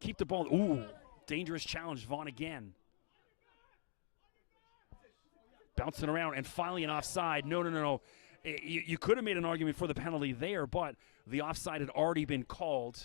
Keep the ball. Ooh, dangerous challenge. Vaughn again. Bouncing around, and finally an offside. No. You could have made an argument for the penalty there, but the offside had already been called.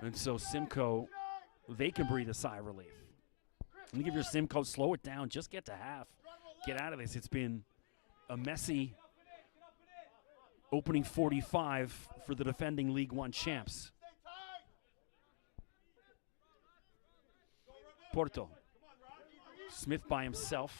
And so Simcoe, they can breathe a sigh of relief. Let me give your Simcoe, slow it down, just get to half. Get out of this. It's been a messy opening 45 for the defending League One champs. Porto. Smith by himself.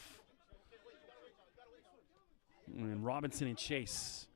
And Robinson and Chase.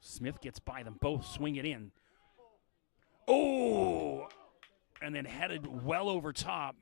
Smith gets by them both, swing it in. Oh! And then headed well over top.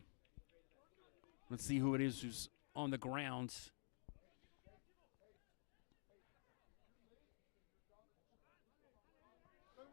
Let's see who it is who's on the ground.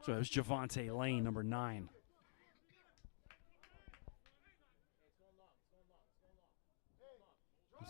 So it was Javante Lane, number 9.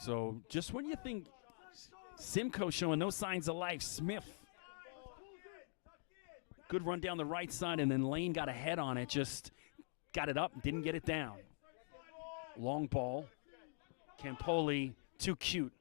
So just when you think Simcoe showing no signs of life, Smith. Good run down the right side, and then Lane got a head on it, just got it up, didn't get it down. Long ball. Campoli, too cute.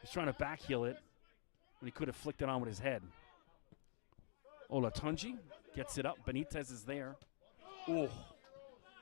He's trying to backheel it when he could have flicked it on with his head. Olatunji gets it up. Benitez is there. Oh,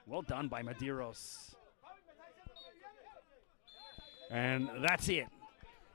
well done by Medeiros. And that's it.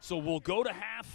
So we'll go to half.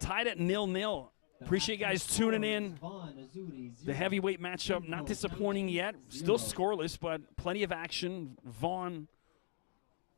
Tied at 0-0. Appreciate you guys tuning in. Vaughan Azzurri, The heavyweight matchup, not disappointing yet. Still scoreless, but plenty of action. Vaughn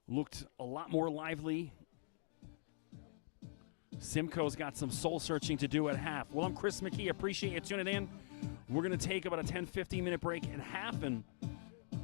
looked a lot more lively. Simcoe's got some soul searching to do at half. Well, I'm Chris McKee. Appreciate you tuning in. We're going to take about a 10-15 minute break at half and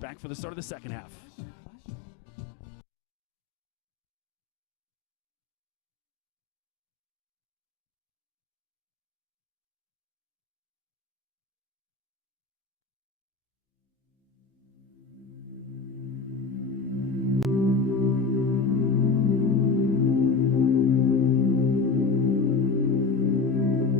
back for the start of the second half.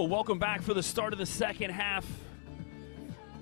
Well, welcome back for the start of the second half.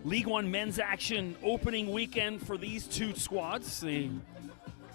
League One men's action opening weekend for these two squads. The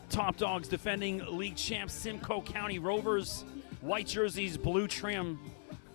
top dogs defending league champs Simcoe County Rovers, white jerseys, blue trim,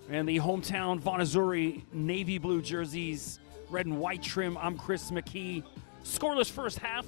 and the hometown Vaughan Azzurri navy blue jerseys, red and white trim. I'm Chris McKee. Scoreless first half,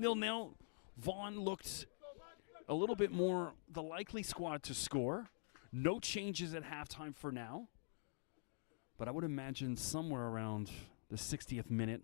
0-0. Vaughn looked a little bit more the likely squad to score. No changes at halftime for now. But I would imagine somewhere around the 60th minute,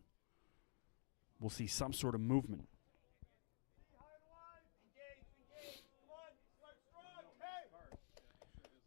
we'll see some sort of movement.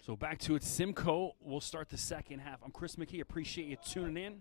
So back to it, Simcoe will start the second half. I'm Chris McKee. Appreciate you tuning in.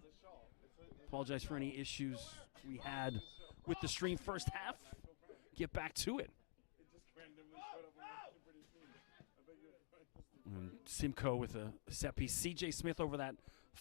Apologize for any issues we had with the stream first half. Get back to it. And Simcoe with a set piece. CJ Smith over that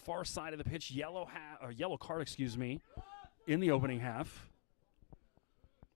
far side of the pitch. Yellow card, in the opening half.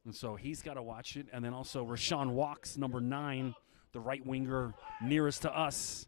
And so he's got to watch it. And then also Rashawn Walks, number 9, the right winger nearest to us,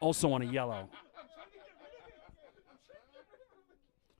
also on a yellow.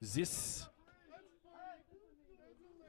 This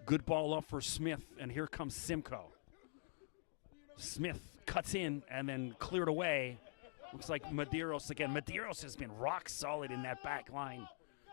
good ball up for Smith, and here comes Simcoe. Smith cuts in and then cleared away. Looks like Medeiros again. Medeiros has been rock solid in that back line.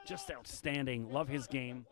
Just outstanding. Love his game.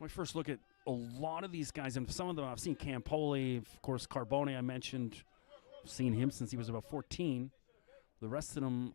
My first look at a lot of these guys, and some of them I've seen Campoli, of course Carbone I mentioned. I've seen him since he was about 14. The rest of them,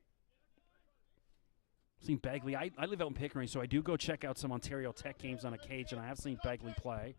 I've seen Bagley. I live out in Pickering, so I do go check out some Ontario Tech games on occasion. I have seen Bagley play.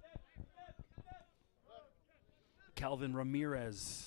Calvin Ramirez,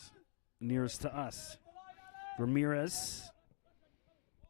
nearest to us. Ramirez,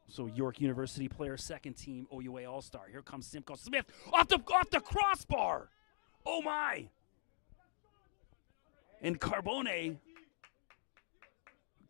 so York University player, second team OUA All-Star. Here comes Simcoe. Smith off the crossbar. Oh my! And Carbone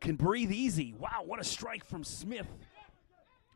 can breathe easy. Wow, what a strike from Smith.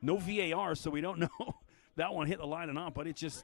No VAR, so we don't know that one hit the line or not, but it just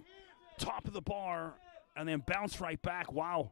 top of the bar and then bounced right back. Wow.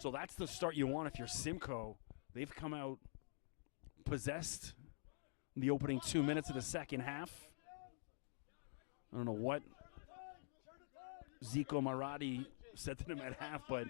So that's the start you want if you're Simcoe. They've come out possessed in the opening 2 minutes of the second half. I don't know what Zico Marati said to them at half, but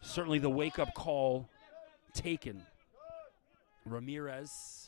certainly the wake-up call taken. Ramirez.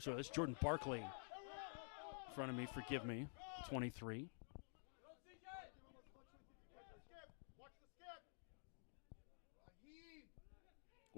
So that's Jordan Barkley in front of me, forgive me, 23.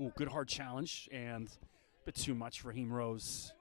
Ooh, good hard challenge, and a bit too much for Raheem Rose.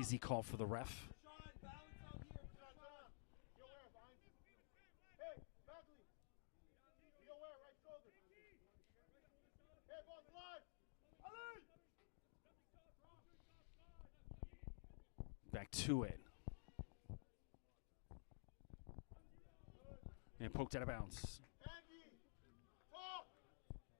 Easy call for the ref. Back to it. And poked out of bounds.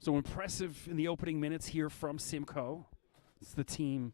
So impressive in the opening minutes here from Simcoe. It's the team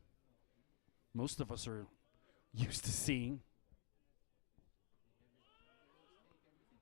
most of us are used to seeing.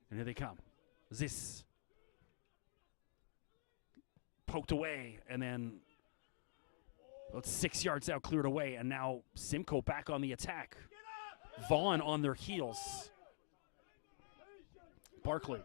And here they come. This poked away, and then about 6 yards out, cleared away, and now Simcoe back on the attack. Vaughn on their heels. Barkley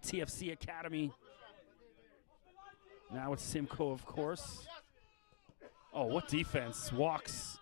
TFC Academy. Now it's Simcoe, of course. Oh, what defense. Walks.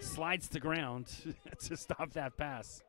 Slides to ground to stop that pass.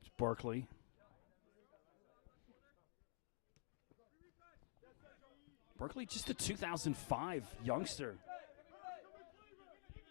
It's Barkley. Barkley, just a 2005 youngster.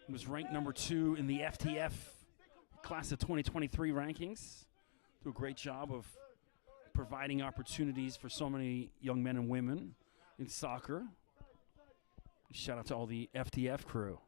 He was ranked number 2 in the FTF class of 2023 rankings. Do a great job of providing opportunities for so many young men and women in soccer. Shout out to all the FTF crew.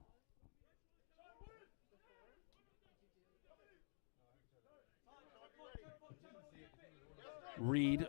Reed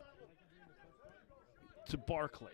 to Barkley.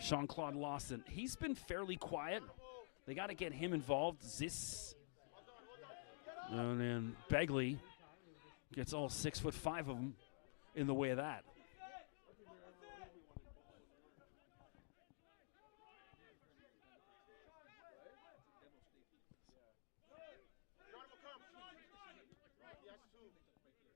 Jean-Claude Lawson, he's been fairly quiet. They got to get him involved. Zis. And then Begley gets all 6'5" of them in the way of that.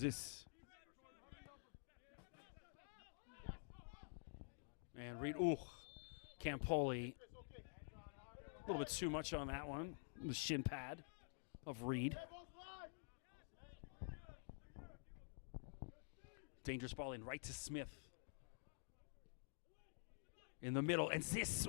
Zis. And Reed, Campoli. A little bit too much on that one. The shin pad of Reed. Dangerous ball in right to Smith. In the middle, and Zis,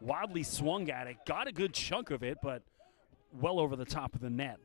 wildly swung at it. Got a good chunk of it, but well over the top of the net.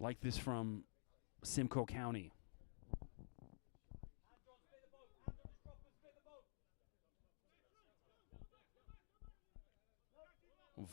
Like this from Simcoe County.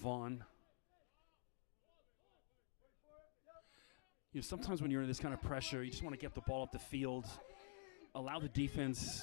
Vaughn. You know, sometimes when you're in this kind of pressure, you just want to get the ball up the field, allow the defense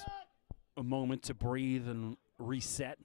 a moment to breathe and reset.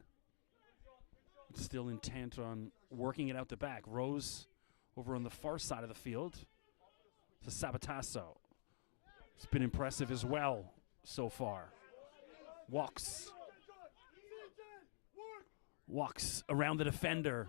Still intent on working it out the back. Rose over on the far side of the field. To Sabatasso. It's been impressive as well so far. Walks around the defender,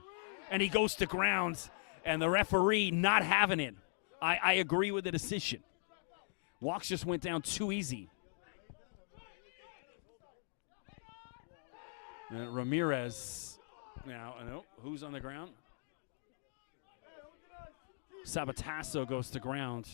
and he goes to ground, and the referee not having it. I agree with the decision. Walks just went down too easy. And Ramirez, now, who's on the ground? Sabatasso goes to ground.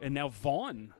And now Vaughn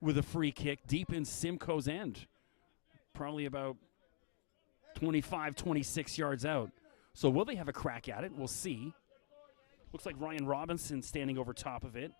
with a free kick deep in Simcoe's end. Probably about 25, 26 yards out. So will they have a crack at it? We'll see. Looks like Ryan Robinson standing over top of it.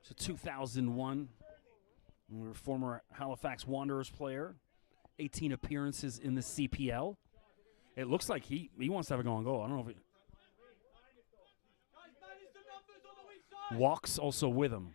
It's a 2001 former Halifax Wanderers player. 18 appearances in the CPL. It looks like he wants to have a go and goal. I don't know if it. Walks also with him.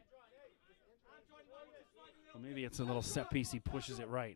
Well, maybe it's a little set piece. He pushes it right.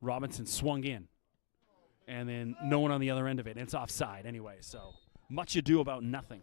Robinson swung in. And then no one on the other end of it. And it's offside anyway. So much ado about nothing.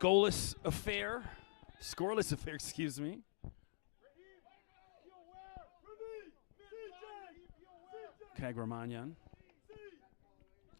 Scoreless affair, excuse me. Kagramanyan.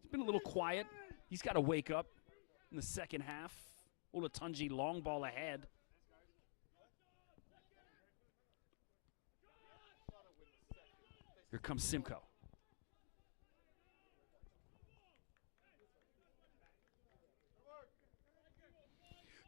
It's been a little quiet. He's got to wake up in the second half. Olatunji, long ball ahead. Here comes Simcoe.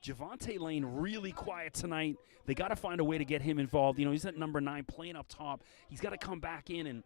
Javante Lane really quiet tonight. They got to find a way to get him involved. You know, he's at number 9 playing up top. He's got to come back and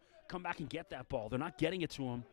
get that ball. They're not getting it to him,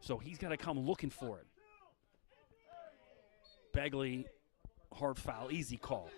so he's got to come looking for it. Begley, hard foul, easy call.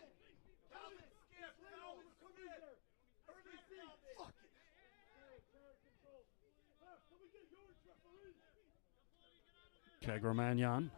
Kagramanyan.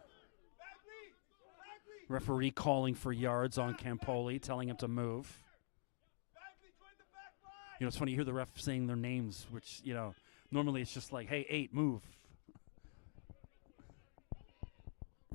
Referee calling for yards on Campoli, telling him to move. You know, it's funny, you hear the ref saying their names, which, you know, normally it's just like, hey, 8, move.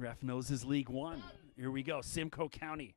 Ref knows his League One. Here we go, Simcoe County.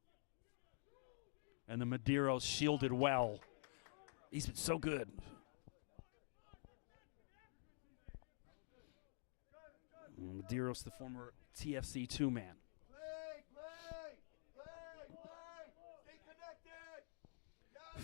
And the Madeiros shielded well. He's been so good. Madeiros, the former TFC 2-man.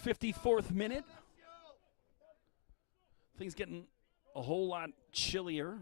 54th minute. Things getting a whole lot chillier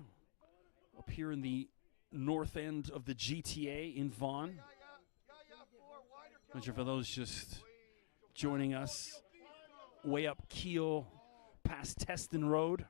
up here in the north end of the GTA in Vaughn. Not sure for those just joining us, way up Keel past Teston Road.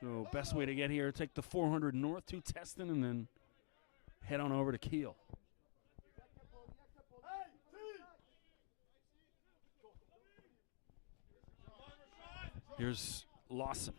So best way to get here, take the 400 north to Teston and then head on over to Kiel. Here's Lawson.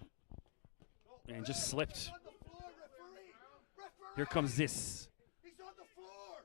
And just slipped. Here comes this. He's on the floor.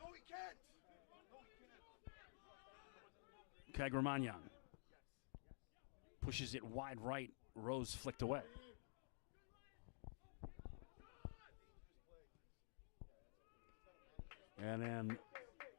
No, he can't. Kagramanyan pushes it wide right. Rose flicked away. And then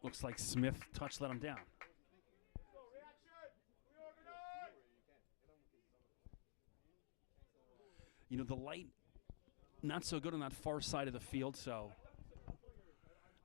looks like Smith touch let him down. You know, the light not so good on that far side of the field, so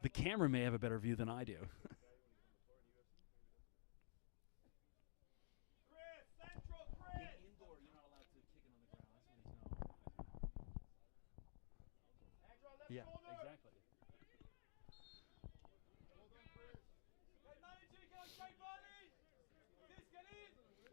the camera may have a better view than I do. Yeah, exactly.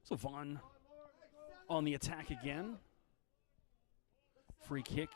So Vaughn on the attack again. Free kick.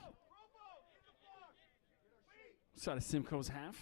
Side of Simcoe's half.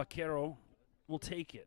Baquero will take it.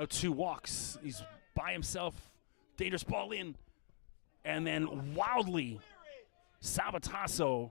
Out 2 walks. He's by himself. Dangerous ball in. And then wildly, Sabatasso.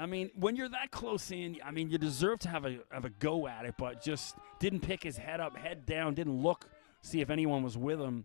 I mean, when you're that close in, I mean, you deserve to have a go at it, but just didn't pick his head up, head down, didn't look, see if anyone was with him.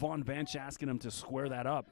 Vaughn bench asking him to square that up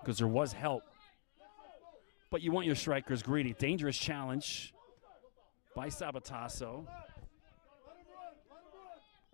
because there was help. But you want your strikers greedy. Dangerous challenge by Sabatasso.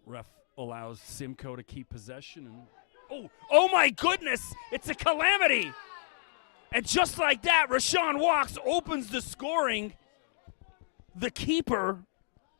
Ref allows Simcoe to keep possession. And oh my goodness, it's a calamity. And just like that, Rashawn Walks opens the scoring. The keeper,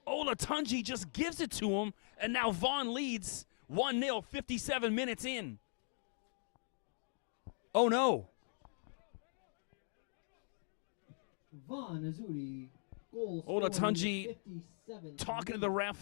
Olatunji, just gives it to him, and now Vaughn leads 1-0, 57 minutes in. Oh no. Vaughan Azzurri, goal Olatunji 57 talking to the ref,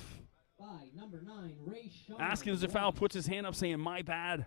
by number 9, Ray Shaw. asking as a foul, puts his hand up saying, my bad,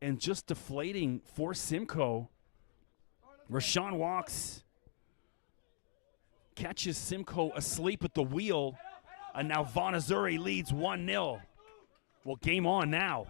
and just deflating for Simcoe. Rashawn Walks catches Simcoe asleep at the wheel, and now Vaughan Azzurri leads 1-0. Well, game on now.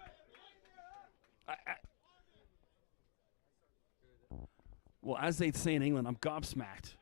Well, as they'd say in England, I'm gobsmacked.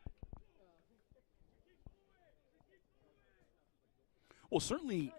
Well, certainly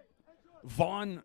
Vaughn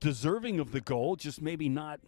deserving of the goal, just maybe not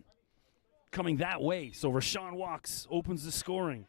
coming that way. So Rashawn Walks opens the scoring.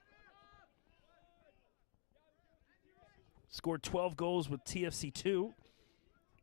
Scored 12 goals with TFC2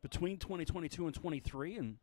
between 2022 and 23, and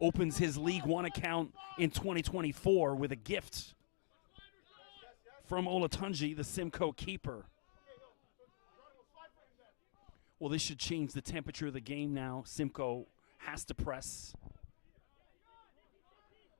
opens his League One account in 2024 with a gift from Olatunji, the Simcoe keeper. Well, this should change the temperature of the game now. Simcoe has to press.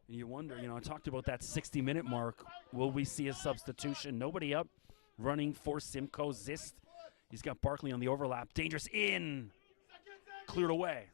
And you wonder, I talked about that 60-minute mark. Will we see a substitution? Nobody up, running for Simcoe. Zist. He's got Barkley on the overlap. Dangerous in. Cleared away.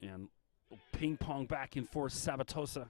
And ping pong back and forth, Sabatosa.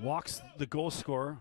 Walks the goal scorer.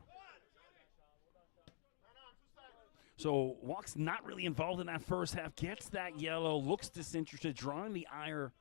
So Walks not really involved in that first half. Gets that yellow, looks disinterested, drawing the ire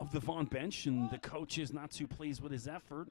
of the Vaughn bench, and the coach is not too pleased with his effort.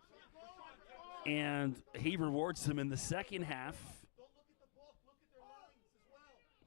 And he rewards him in the second half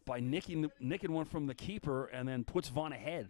by nicking one from the keeper and then puts Vaughn ahead.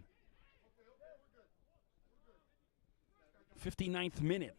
59th minute.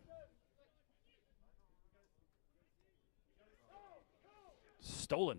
Stolen.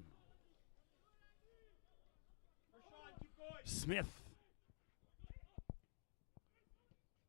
Smith.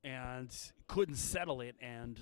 And couldn't settle it, and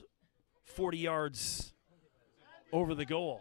40 yards over the goal.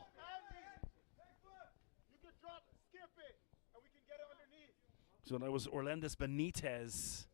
So that was Orlandis Benitez.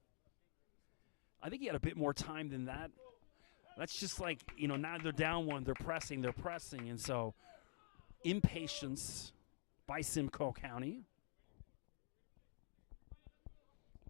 I think he had a bit more time than that. That's just like, now they're down one, they're pressing, and so impatience by Simcoe County.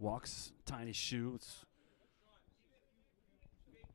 Walks, tying his shoe. It's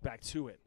back to it.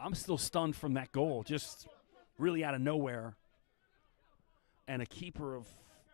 I'm still stunned from that goal, just really out of nowhere. And a keeper of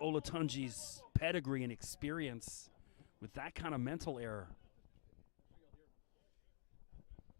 Olatunji's pedigree and experience with that kind of mental error.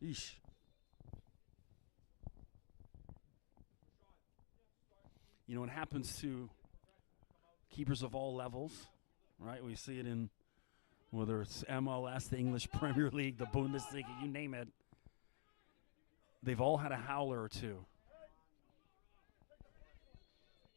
Eesh. It happens to keepers of all levels, right? We see it in whether it's MLS, the English Premier League, the Bundesliga, you name it. They've all had a howler or two.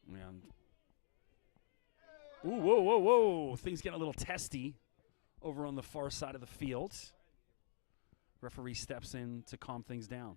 And ooh, whoa, whoa, whoa. Things get a little testy over on the far side of the field. Referee steps in to calm things down.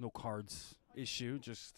No cards issue, just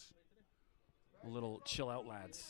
a little chill out, lads.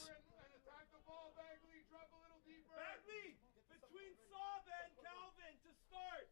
Bagley, between Sava and Calvin to start.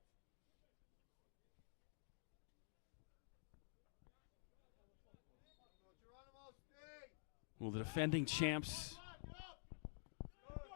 Well, the defending champs,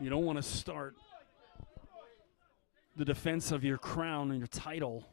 you don't want to start the defense of your crown and your title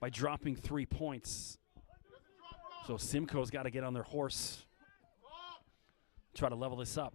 by dropping 3 points. So Simcoe's got to get on their horse, try to level this up.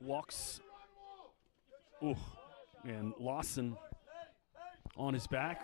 Walks. Ooh, and Lawson on his back.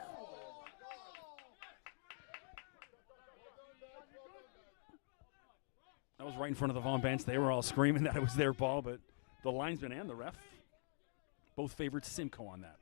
That was right in front of the Vaughn bench. They were all screaming that it was their ball, but the linesman and the ref both favored Simcoe on that.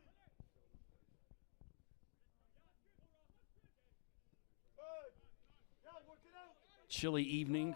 Chilly evening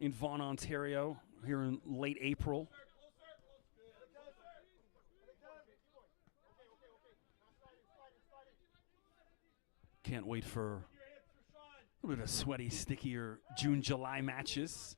in Vaughan, Ontario, here in late April. Can't wait for a little bit of sweaty, stickier June, July matches.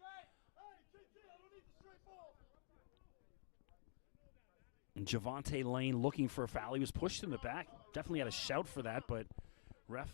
And Javante Lane looking for a foul. He was pushed in the back. Definitely had a shout for that, but ref,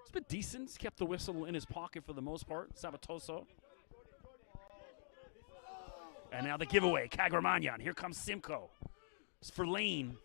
it's been decent. He's kept the whistle in his pocket for the most part. Sabatoso. And now the giveaway. Kagramanyan. Here comes Simcoe. It's for Lane.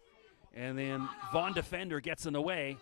And then Vaughn defender gets in the way.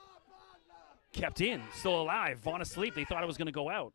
Kept in. Still alive. Vaughn asleep. They thought it was going to go out.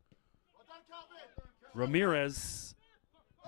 Ramirez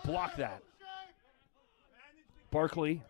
blocked that. Barkley.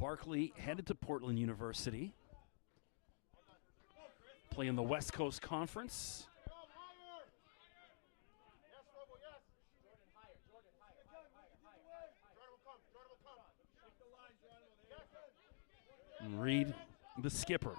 Barkley headed to Portland University. Play in the West Coast Conference. And Reed, the skipper.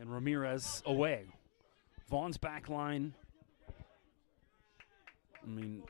And Ramirez away. Vaughn's back line. I mean,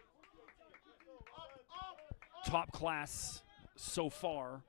top class so far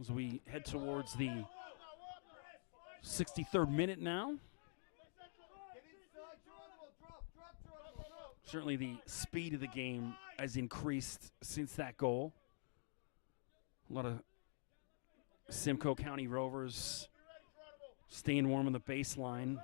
as we head towards the 63rd minute now. Certainly the speed of the game has increased since that goal. A lot of Simcoe County Rovers staying warm on the baseline.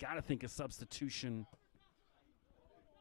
Got to think a substitution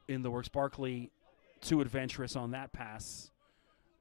in the works. Barkley too adventurous on that pass,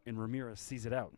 and Ramirez sees it out.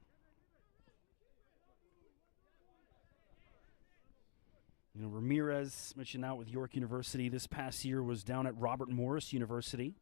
Ramirez, mentioned out with York University this past year, was down at Robert Morris University.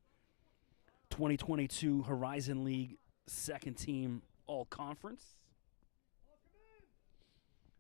2022 Horizon League second team all-conference.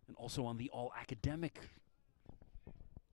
And also on the all-academic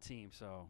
team, so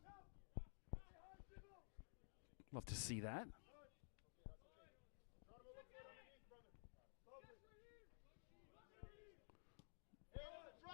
love to see that.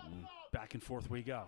And back and forth we go.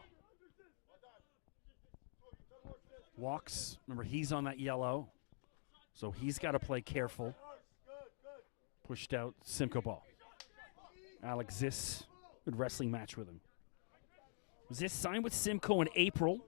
Walks, remember he's on that yellow, so he's got to play careful. Pushed out, Simcoe ball. Alex Ziss, good wrestling match with him. Ziss signed with Simcoe in April.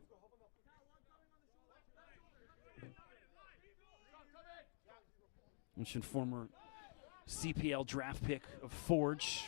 Mentioned former CPL draft pick of Forge.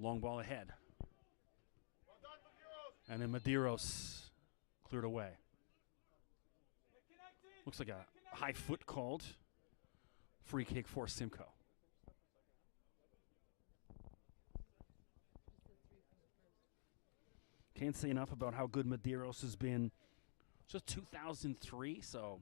Long ball ahead. And then Medeiros cleared away. Looks like a high foot called. Free kick for Simcoe. Can't say enough about how good Medeiros has been. Just 2003, so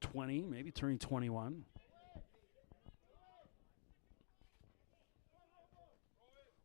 20, maybe turning 21.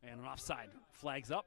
And an offside. Flags up.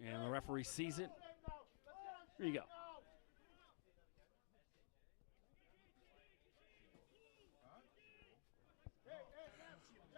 And the referee sees it. Here you go.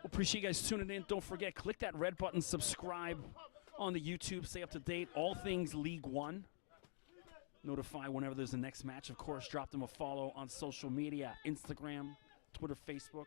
Appreciate you guys tuning in. Don't forget, click that red button, subscribe on the YouTube. Stay up to date. All things League One. Notify whenever there's the next match. Of course, drop them a follow on social media, Instagram, Twitter, Facebook,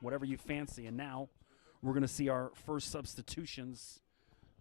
whatever you fancy. And now we're going to see our first substitutions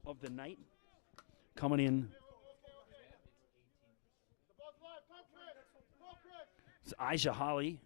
of the night coming in. So Aja Holly,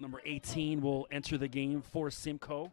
number 18, will enter the game for Simcoe.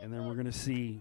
And then we're going to see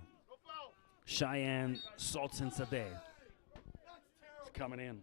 Cheyenne Sultan Sadeh coming in.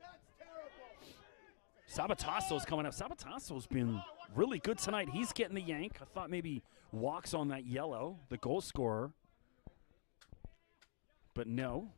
Sabatasso's coming up. Sabatasso's been really good tonight. He's getting the yank. I thought maybe walks on that yellow, the goal scorer. But no.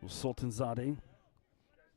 Well, Sultanzadeh,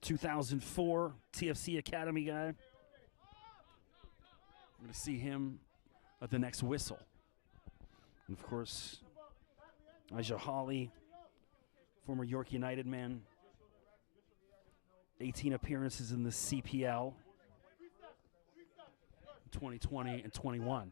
2004 TFC Academy guy. We're going to see him at the next whistle. And of course, Aja Holly, former York United man, 18 appearances in the CPL, 2020 and 21.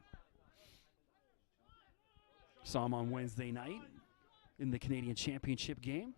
Saw him on Wednesday night in the Canadian Championship game.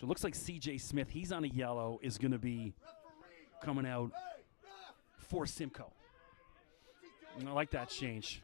So it looks like CJ Smith, he's on a yellow, is going to be coming out for Simcoe. And I like that change.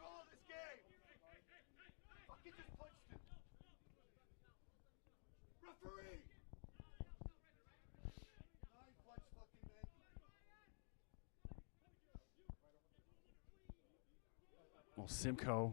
Well, Simcoe,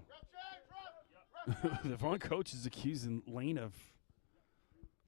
the Vaughn coach is accusing Lane of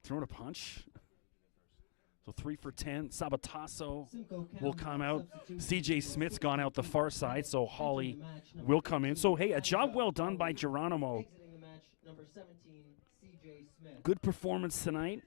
throwing a punch. So 3 for 10. Sabatasso will come out. CJ Smith's gone out the far side, so Holly will come in. So, hey, a job well done by Geronimo. Good performance tonight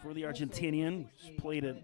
for the Argentinian. He's played at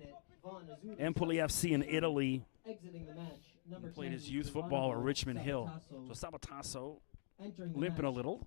Empoli FC in Italy. He played his youth football at Richmond Hill. So Sabatasso limping a little.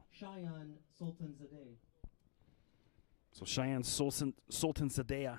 So Cheyenne Sultan Sadeh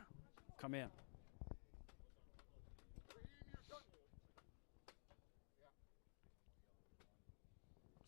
come in.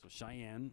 So Cheyenne,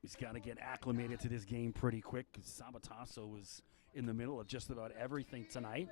he's got to get acclimated to this game pretty quick because Sabatasso was in the middle of just about everything tonight.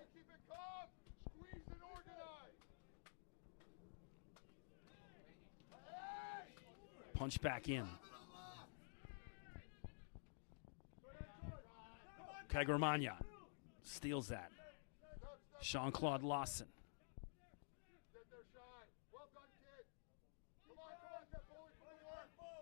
Punch back in. Kagramanya steals that. Jean-Claude Lawson.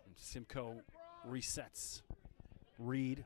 And Simcoe resets. Reed.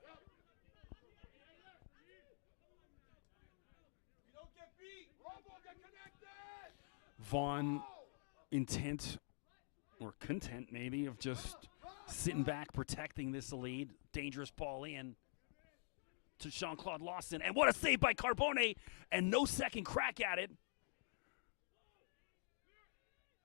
Vaughn intent or content maybe of just sitting back, protecting this lead. Dangerous ball in. to Jean-Claude Lawson. And what a save by Carbone, and no second crack at it.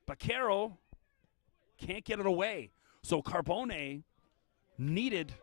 Baquero can't get it away. So Carbone needed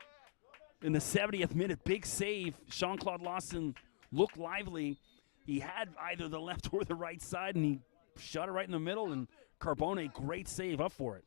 in the 70th minute, big save. Jean-Claude Lawson looked lively. He had either the left or the right side, and he shot it right in the middle, and Carbone, great save up for it.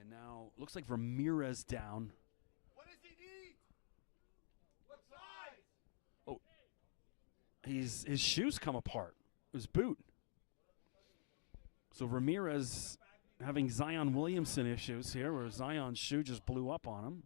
And now, looks like Ramirez down. What does he need? What size? Oh, his shoes come apart. His boot. So Ramirez having Zion Williamson issues here, where Zion's shoe just blew up on him.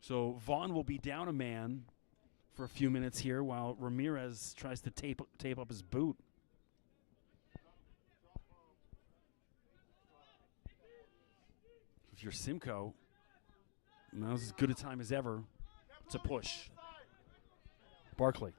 So Vaughn will be down a man for a few minutes here while Ramirez tries to tape up his boot. If you're Simcoe, now's as good a time as ever to push. Barkley.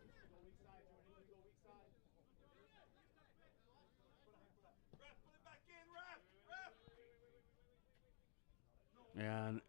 And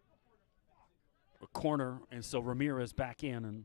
a corner, and so Ramirez back in, and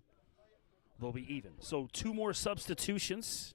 they'll be even. So 2 more substitutions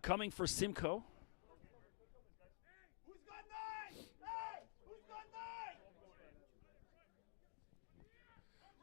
coming for Simcoe. Who's got 9? Hey! Who's got 9?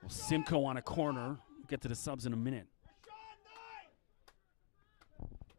Well, Simcoe on a corner. We'll get to the subs in a minute.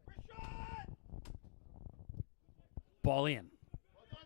Rashad! Ball in.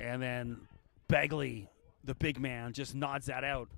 And then Begley, the big man, just nods that out.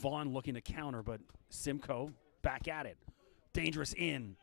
Vaughn looking to counter, but Simcoe back at it. Dangerous in.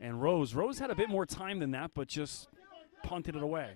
And Rose had a bit more time than that, but just punted it away.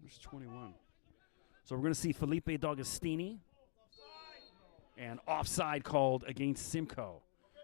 There's 21. So we're going to see Felipe D'Agostini. And offside called against Simcoe.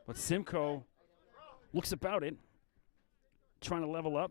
But Simcoe looks about it, trying to level up.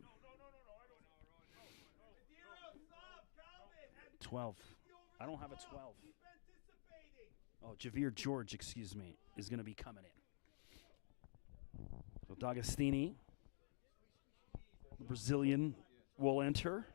12. I don't have a 12. Oh, Javier George, excuse me, is going to be coming in. So D'Agostini, the Brazilian, will enter,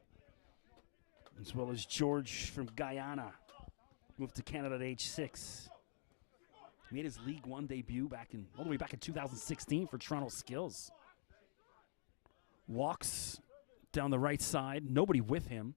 as well as George from Guyana, moved to Canada at age 6. He made his League One debut all the way back in 2016 for Toronto Skills. Walks down the right side, nobody with him.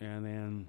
And then,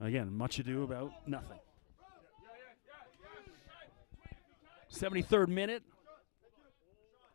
again, much ado about nothing. 73rd minute.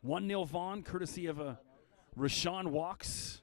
1-0 Vaughn, courtesy of a Rashawn Walks.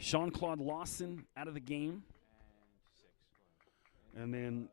Jean-Claude Lawson out of the game. And then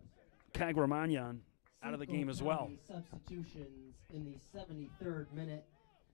Cagramanyan out of the game as well. Substitutions in the 73rd minute.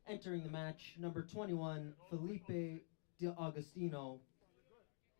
Entering the match, number 21, Felipe D'Agostino.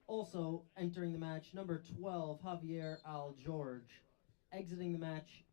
Also entering the match, number 12, Javier Al George. Exiting the match,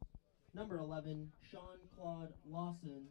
number 11, Jean-Claude Lawson.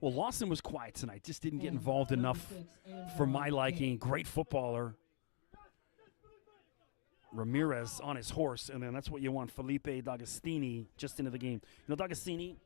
Well, Lawson was quiet tonight. Just didn't get involved enough for my liking. Great footballer. Ramirez on his horse, and then that's what you want. Felipe D'Agostini just into the game. You know, D'Agostini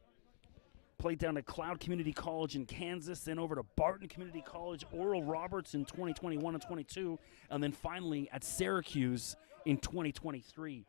played down at Cloud Community College in Kansas, then over to Barton Community College, Oral Roberts in 2021 and 22, and then finally at Syracuse in 2023.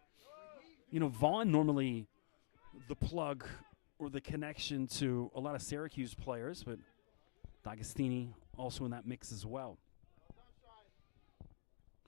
You know, Vaughn normally the plug or the connection to a lot of Syracuse players, but D'Agostini also in that mix as well.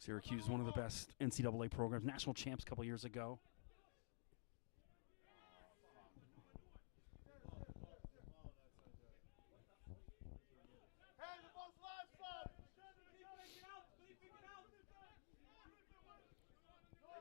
Syracuse, one of the best NCAA programs, national champs a couple years ago.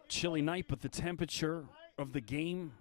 Chilly night, but the temperature of the game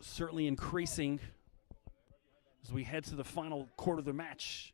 certainly increasing as we head to the final quarter of the match.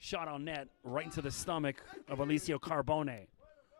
Shot on net right into the stomach of Alicio Carbone.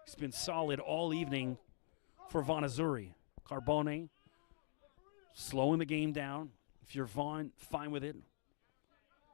He's been solid all evening for Vaughan Azzurri. Carbone slowing the game down. If you're Vaughn, fine with it.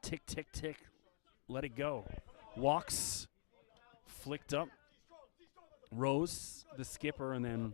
Tick, tick, tick. Let it go. Walks. Flicked up. Rose, the skipper, and then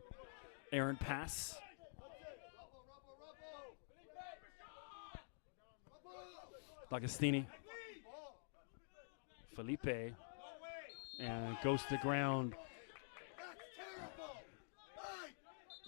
errant pass. D'Agostini. Felipe. And goes to the ground.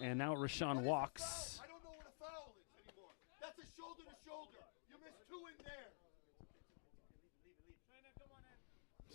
And now Rashawn walks. I don't know what a foul is anymore. That's a shoulder to shoulder. You missed 2 in there.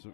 So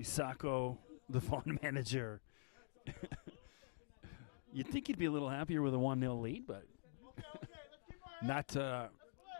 Isako, the Vaughn manager. You'd think he'd be a little happier with a 1-0 lead, but not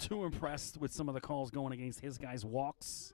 too impressed with some of the calls going against his guys' walks.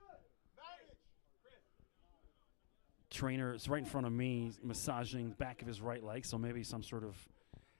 Trainer is right in front of me, massaging the back of his right leg, so maybe some sort of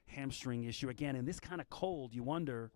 hamstring issue. Again, in this kind of cold, you wonder,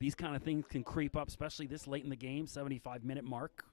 these kind of things can creep up, especially this late in the game, 75-minute mark.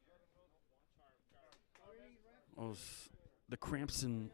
The cramps and,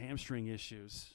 hamstring issues.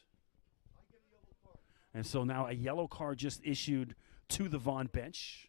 And so now a yellow card just issued to the Vaughn bench.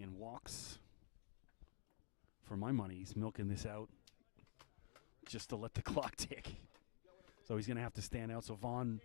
And walks. For my money, he's milking this out just to let the clock tick. So he's going to have to stand out. So Vaughn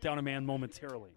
down a man momentarily.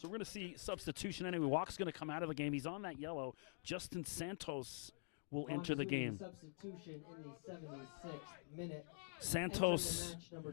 So we're going to see substitution anyway. Walk's going to come out of the game. He's on that yellow. Justin Santos will enter the game. Substitution in the 76th minute. Santos, Match number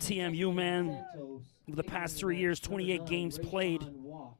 13, TMU man, Santos over the past 3 taking years, the match 28 number games 9, played, Rashawn Walks.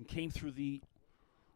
and came through the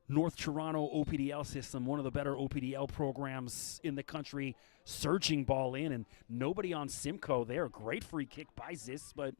North Toronto OPDL system, one of the better OPDL programs in the country, surging ball in, and nobody on Simcoe there. Great free kick by Zis, but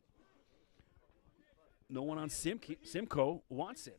no one on Simcoe wants it.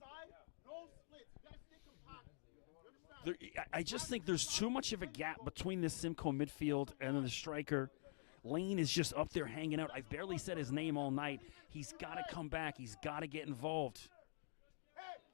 I just think there's too much of a gap between this Simcoe midfield and the striker. Lane is just up there hanging out. I've barely said his name all night. He's got to come back. He's got to get involved.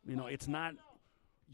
It's not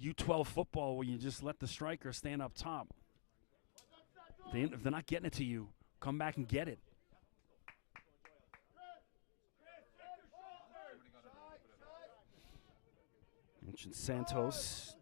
U12 football where you just let the striker stand up top. If they're not getting it to you, come back and get it. Mentioned Santos.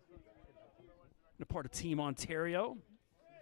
A part of Team Ontario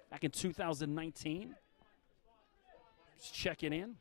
back in 2019. Just checking in.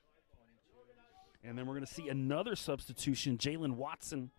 And then we're going to see another substitution, Jalen Watson,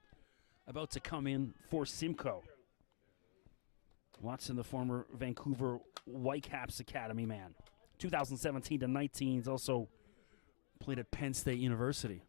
about to come in for Simcoe. Watson, the former Vancouver Whitecaps Academy man. 2017 to 19, he's also played at Penn State University.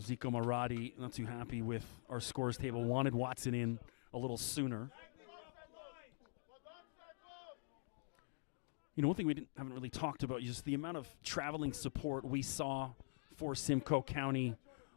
Zico Marati, not too happy with our scores table, wanted Watson in a little sooner. One thing we haven't really talked about is just the amount of traveling support we saw for Simcoe County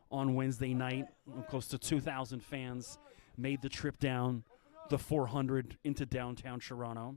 on Wednesday night. Close to 2,000 fans made the trip down the 400 into downtown Toronto.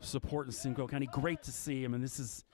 Support in Simcoe County, great to see. This is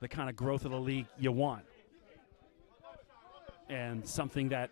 the kind of growth of the league you want. And something that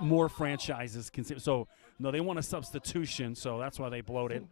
more franchises can see. So, no, they want a substitution, so that's why they blowed it.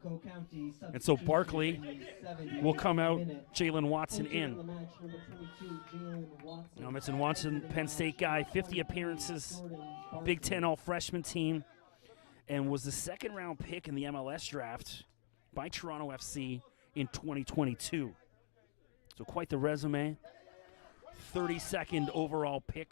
And so Barkley will come out, Jalen Watson in. Now, Mitson Watson, Penn State guy, 50 appearances, Big Ten all-freshman team, and was the second-round pick in the MLS draft by Toronto FC in 2022. So quite the resume. 32nd overall pick.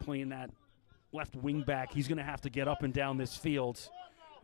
Playing that left wing back. He's going to have to get up and down this field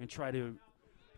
and try to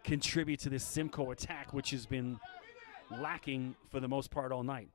contribute to this Simcoe attack, which has been lacking for the most part all night.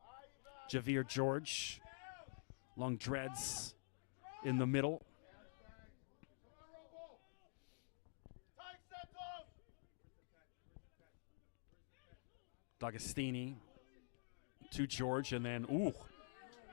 Javier George, long dreads in the middle. D'Agostini to George, and then,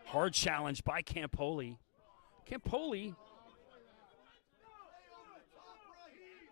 hard challenge by Campoli. Campoli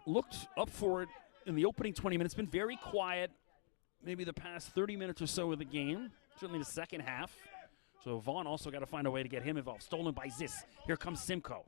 looked up for it in the opening 20 minutes, been very quiet maybe the past 30 minutes or so of the game, certainly the second half. So Vaughn also got to find a way to get him involved. Stolen by Zis. Here comes Simcoe.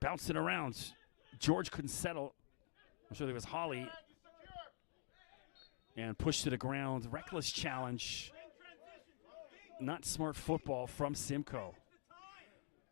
Bounced it around. George couldn't settle. I'm sure there was Holly. And pushed to the ground. Reckless challenge. Not smart football from Simcoe.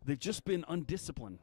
They've just been undisciplined.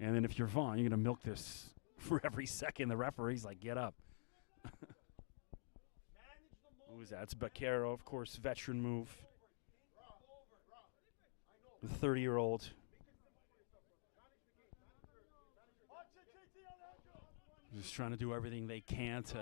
And then if you're Vaughn, you're going to milk this for every second. The referee's like, get up. Who was that? It's Baquero, of course, veteran move. The 30-year-old. Just trying to do everything they can to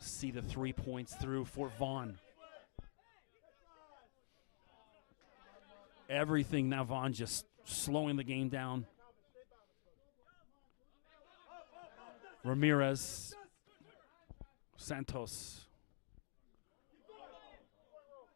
see the 3 points through for Vaughn. Everything now, Vaughn just slowing the game down. Ramirez, Santos,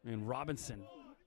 and Robinson.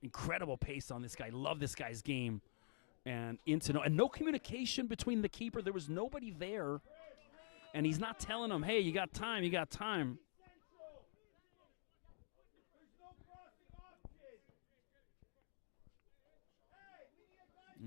Incredible pace on this guy. Love this guy's game. And no communication between the keeper. There was nobody there. And he's not telling him, hey, you got time, you got time.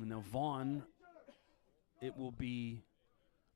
And now Vaughn, it will be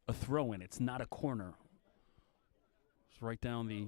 a throw-in. It's not a corner. It's right down the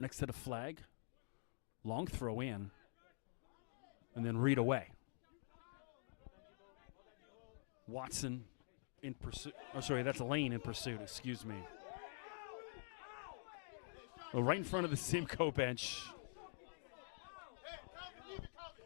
next to the flag. Long throw-in. And then read away. Watson in pursuit. Oh, sorry, that's Lane in pursuit. Excuse me. Well, right in front of the Simcoe bench.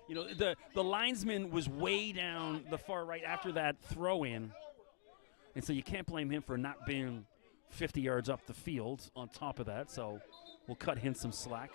You know, the linesman was way down the far right after that throw-in. And so you can't blame him for not being 50 yards up the field on top of that. So we'll cut him some slack.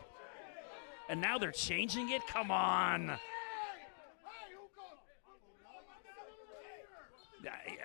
And now they're changing it? Come on.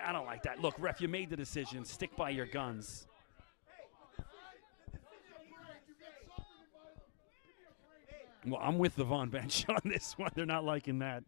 I don't like that. Look, ref, you made the decision. Stick by your guns. Well, I'm with the Vaughn bench on this one. They're not liking that.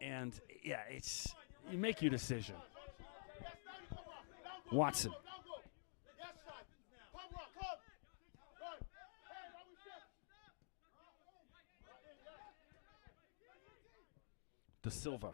And, yeah, you make your decision. Watson. De Silva.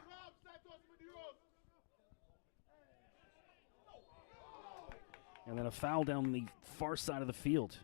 And then a foul down the far side of the field.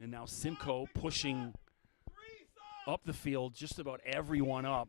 And now Simcoe pushing up the field, just about everyone up.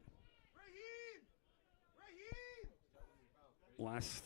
Last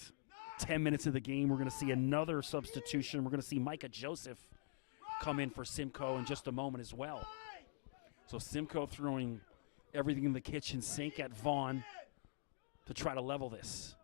10 minutes of the game, we're going to see another substitution. We're going to see Micah Joseph come in for Simcoe in just a moment as well. So Simcoe throwing everything in the kitchen sink at Vaughn to try to level this.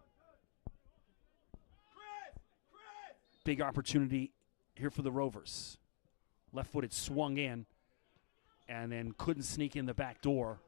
Big opportunity here for the Rovers. Left-footed swung in and then couldn't sneak in the back door.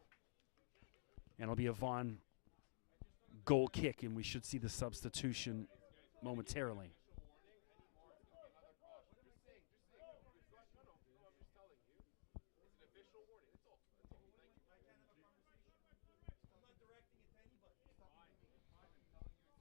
And it'll be a Vaughn goal kick, and we should see the substitution momentarily.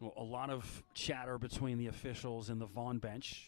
Well, a lot of chatter between the officials and the Vaughn bench.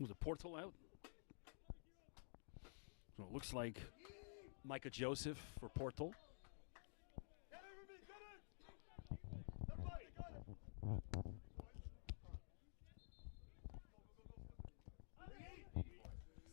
Was it Portal out? So it looks like Micah Joseph for Portal.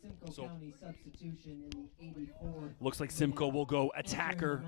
Simcoe County substitution in the 84th. Looks like Simcoe will go attacker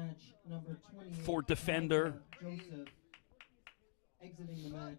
for defender. Joseph exiting the match.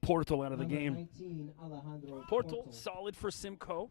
Portal out of the game. 19, Alejandro Portal solid for Simcoe.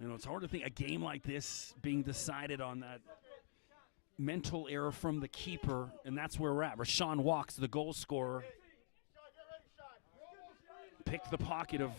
You know, it's hard to think a game like this being decided on that mental error from the keeper, and that's where we're at. Rashawn Walks, the goal scorer, picked the pocket of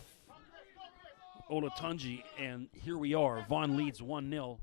Olatunji, and here we are. Vaughn leads 1-0,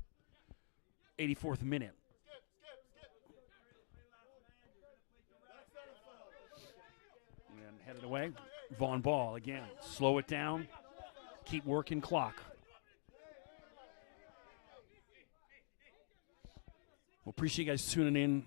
84th minute. And headed away. Vaughn ball again. Slow it down. Keep working clock. Appreciate you guys tuning in.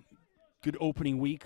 Good opening week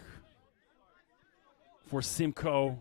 for Simcoe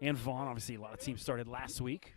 and Vaughn. Obviously, a lot of teams started last week.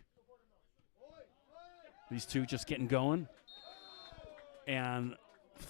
These two just getting going. And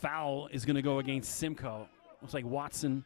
foul is going to go against Simcoe. Looks like Watson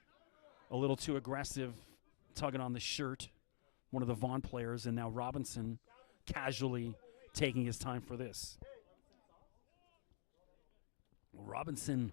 a little too aggressive, tugging on the shirt, one of the Vaughn players, and now Robinson casually taking his time for this. Robinson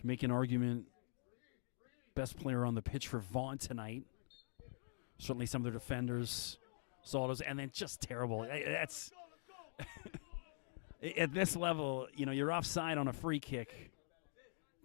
can make an argument best player on the pitch for Vaughn tonight. Certainly some of the defenders saw those, and then just terrible. That's at this level, you know, you're offside on a free kick.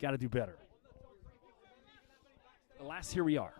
Got to do better. Alas, here we are.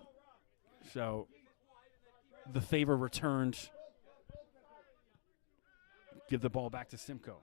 So the favor returned. Give the ball back to Simcoe.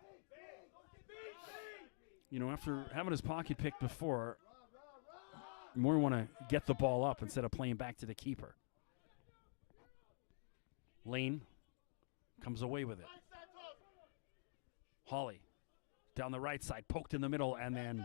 You know, after having his pocket picked before, you more want to get the ball up instead of playing back to the keeper. Lane comes away with it. Hawley down the right side, poked in the middle, and then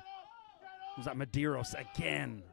was that Medeiros again.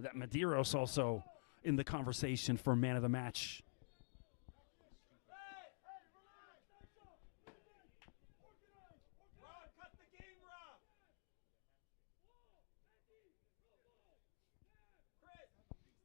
That Medeiros also in the conversation for man of the match.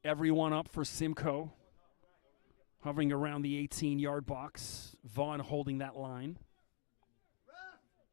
Everyone up for Simcoe, hovering around the 18-yard box. Vaughn holding that line.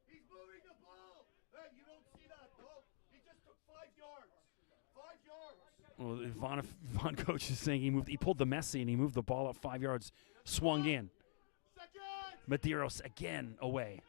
He's moving the ball. Hey, you don't see that, though. He just took 5 yards. 5 yards. Well, Vaughn coach is saying he pulled the Messi and he moved the ball up 5 yards, swung in. Medeiros again away.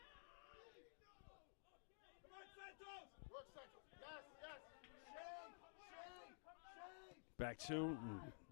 Back to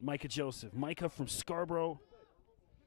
Micah Joseph. Micah from Scarborough.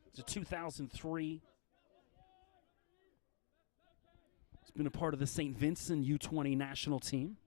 It's a 2003. He's been a part of the St. Vincent U20 national team.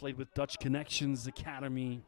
Played with Dutch Connections Academy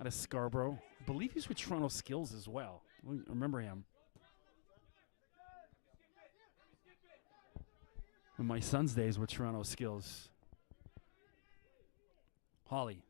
out of Scarborough. I believe he's with Toronto Skills as well. I remember him. In my son's days with Toronto Skills. Hawley.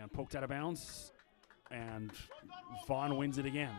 And poked out of bounds. And Vaughn wins it again.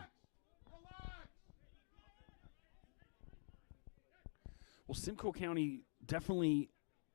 Well, Simcoe County definitely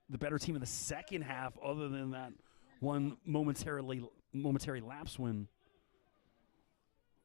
the better team in the second half, other than that one momentary lapse when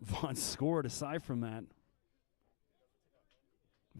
Vaughn scored. Aside from that,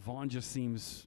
Vaughn just seems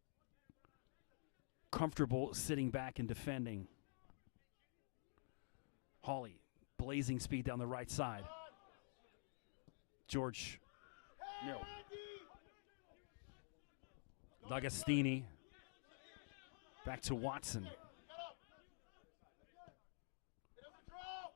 comfortable sitting back and defending. Hawley, blazing speed down the right side. George Mill. D'Agostini. Back to Watson.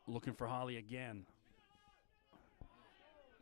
Looking for Hawley again.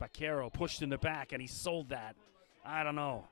Baquero pushed in the back, and he sold that. I don't know.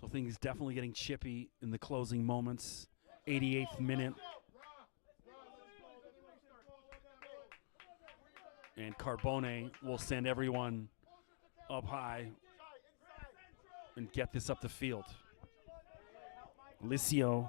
So things definitely getting chippy in the closing moments. 88th minute. And Carbone will send everyone up high and get this up the field. Licio.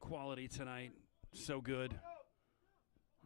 Quality tonight. So good.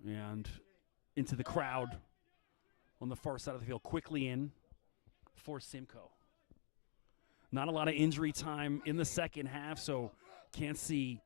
And into the crowd on the far side of the field. Quickly in for Simcoe. Not a lot of injury time in the second half, so can't see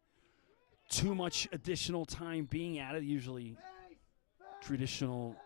too much additional time being added. Usually traditional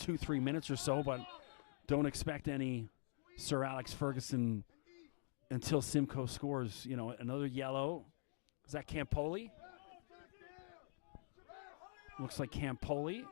2-3 minutes or so, but don't expect any Sir Alex Ferguson until Simcoe scores. You know, another yellow. Is that Campoli? Looks like Campoli.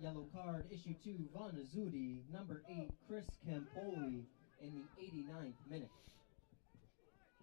Yellow card issued to Vaughan Azzurri, number 8, Chris Campoli, in the 89th minute.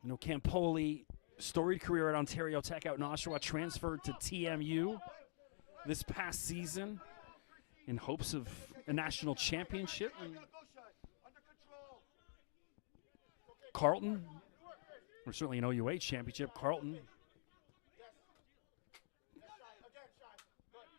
You know, Campoli, storied career at Ontario Tech out in Oshawa, transferred to TMU this past season in hopes of a national championship. And Carlton, or certainly an OUH championship. Carlton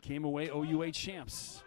came away OUH champs.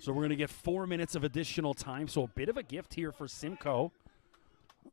So we're going to get 4 minutes of additional time. So a bit of a gift here for Simcoe.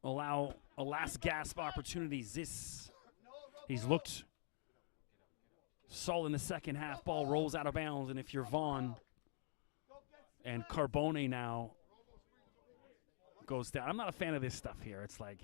Allow a last gasp opportunity. He's looked solid in the second half. Ball rolls out of bounds. And if you're Vaughn and Carbone now goes down. I'm not a fan of this stuff here. It's like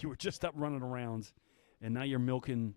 you were just up running around and now you're milking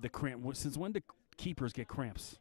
the cramp. Since when do keepers get cramps?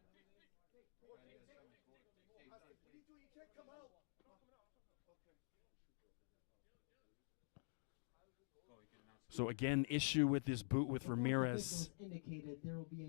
So again, issue with this boot with Ramirez.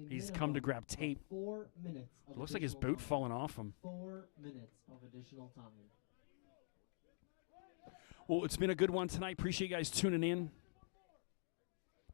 He's come to grab tape. 4 minutes. Looks like his boot falling off him. 4 minutes of additional time. Well, it's been a good one tonight. Appreciate you guys tuning in.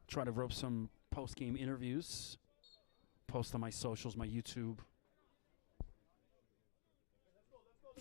Try to rope some post-game interviews. Post on my socials, my YouTube.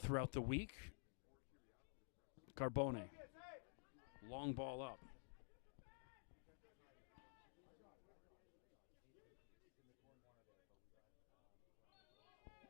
Throughout the week. Carbone. Long ball up.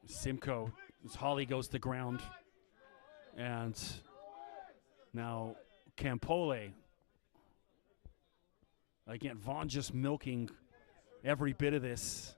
Simcoe, as Holly goes to ground. And now Campole. Again, Vaughn just milking every bit of this.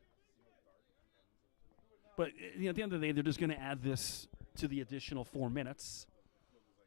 But at the end of the day, they're just going to add this to the additional 4 minutes.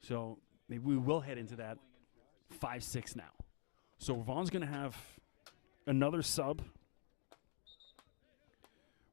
So maybe we will head into that 5-6 now. So Vaughn's going to have another sub.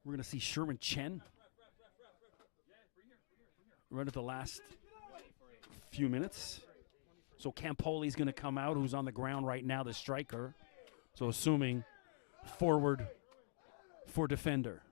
We're going to see Sherman Chen right at the last few minutes. So Campoli's going to come out, who's on the ground right now, the striker. So assuming forward for defender.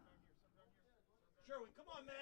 Sherwin, come on, man.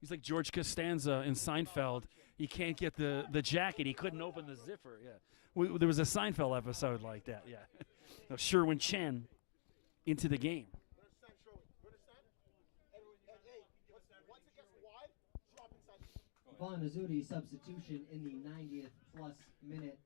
He's like George Costanza in Seinfeld. He can't get the jacket. He couldn't open the zipper. Yeah, there was a Seinfeld episode like that. Yeah, so Sherwin Chen into the game. Vaughan Azzurri substitution in the 90th plus minute.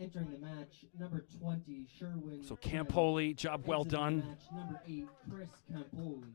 Entering the match, number 20, Sherwin. So Campoli, job well done. Match, number 8, Chris Campoli.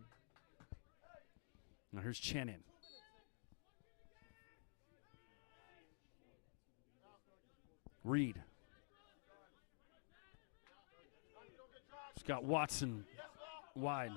Now here's Chen in. Reed. Scott Watson wide.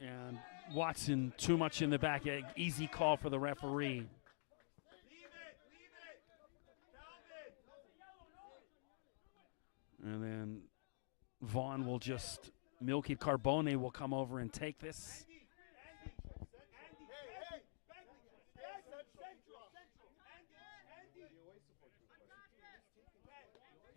And Watson too much in the back. Easy call for the referee. And then Vaughn will just milk it. Carbone will come over and take this.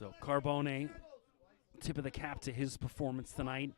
So Carbone, tip of the cap to his performance tonight.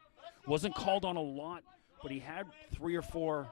Wasn't called on a lot, but he had 3 or 4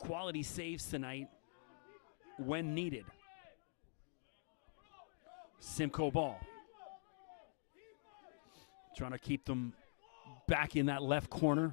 quality saves tonight when needed. Simcoe ball. Trying to keep them back in that left corner.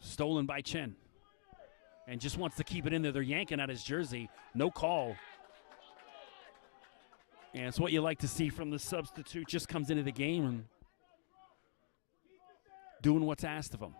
Stolen by Chen. And just wants to keep it in there. They're yanking at his jersey. No call. And it's what you like to see from the substitute. Just comes into the game and doing what's asked of him.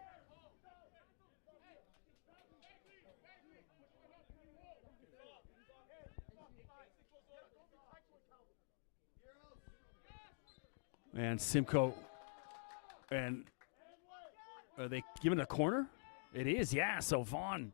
And Simcoe. And are they giving a corner? It is, yeah. So Vaughn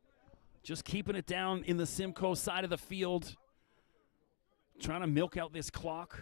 just keeping it down in the Simcoe side of the field. Trying to milk out this clock.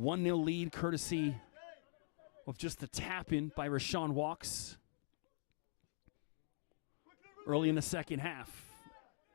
1-0 lead courtesy of just the tap-in by Rashawn Walks early in the second half.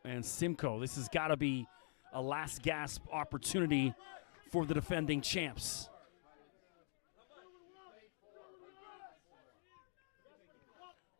And Simcoe, this has got to be a last gasp opportunity for the defending champs.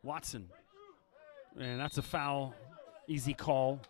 Watson, and that's a foul, easy call.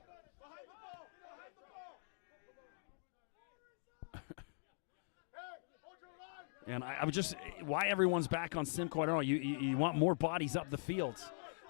And I would just, why everyone's back on Simcoe, I don't know. You want more bodies up the field.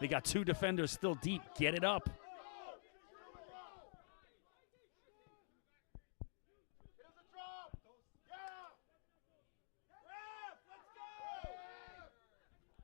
They got 2 defenders still deep. Get it up.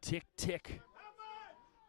Tick, tick.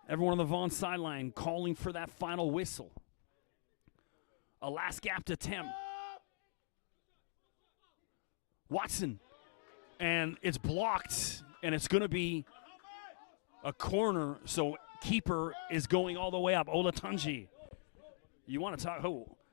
Everyone on the Vaughn sideline calling for that final whistle. A last gap attempt. Watson. And it's blocked, and it's going to be a corner, so keeper is going all the way up. Olatunji. You want to talk,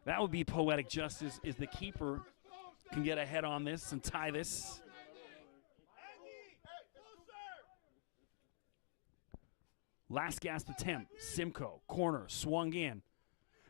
that would be poetic justice, is the keeper can get ahead on this and tie this. Last gasp attempt. Simcoe, corner, swung in.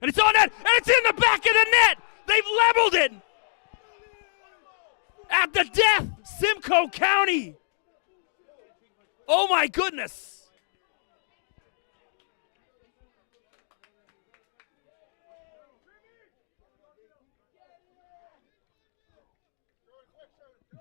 And it's on net, and it's in the back of the net. They've leveled it. At the death, Simcoe County. Oh my goodness.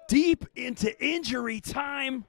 Deep into injury time.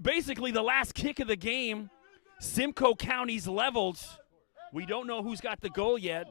Basically the last kick of the game. Simcoe County's leveled. We don't know who's got the goal yet.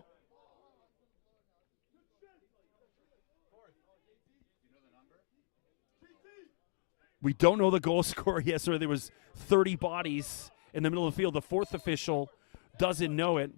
We don't know the goal scorer yet, so there was 30 bodies in the middle of the field. The 4th official doesn't know it.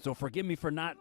So forgive me for not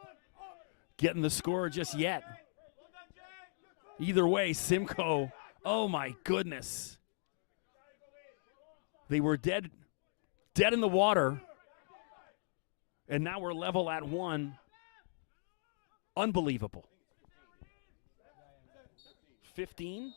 getting the score just yet. Either way, Simcoe, oh my goodness. They were dead in the water, and now we're level at 1. Unbelievable. 15?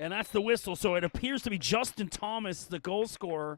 And that's the whistle, so it appears to be Justin Thomas, the goal scorer.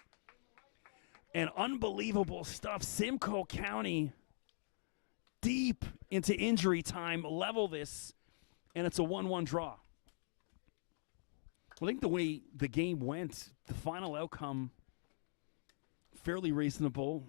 And unbelievable stuff. Simcoe County, deep into injury time, level this, and it's a 1-1 draw. I think the way the game went, the final outcome, fairly reasonable,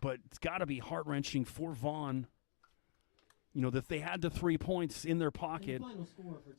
but it's got to be heart-wrenching for Vaughn. You know, that they had the 3 points in their pocket,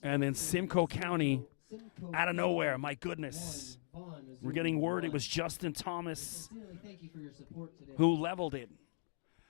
and then Simcoe County, out of nowhere, my goodness. We're getting word it was Justin Thomas who leveled it.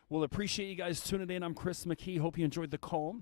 Well, appreciate you guys tuning in. I'm Chris McKee. Hope you enjoyed the call.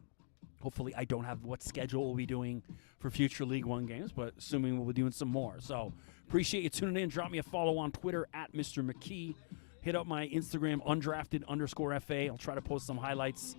Hopefully I don't have what schedule we'll be doing for future League One games, but assuming we'll be doing some more. So appreciate you tuning in. Drop me a follow on Twitter at Mr. McKee. Hit up my Instagram, undrafted_FA. I'll try to post some highlights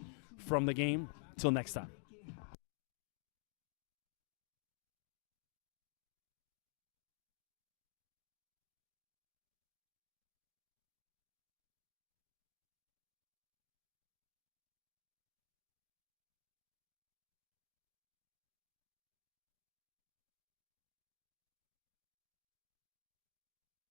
from the game. Till next time.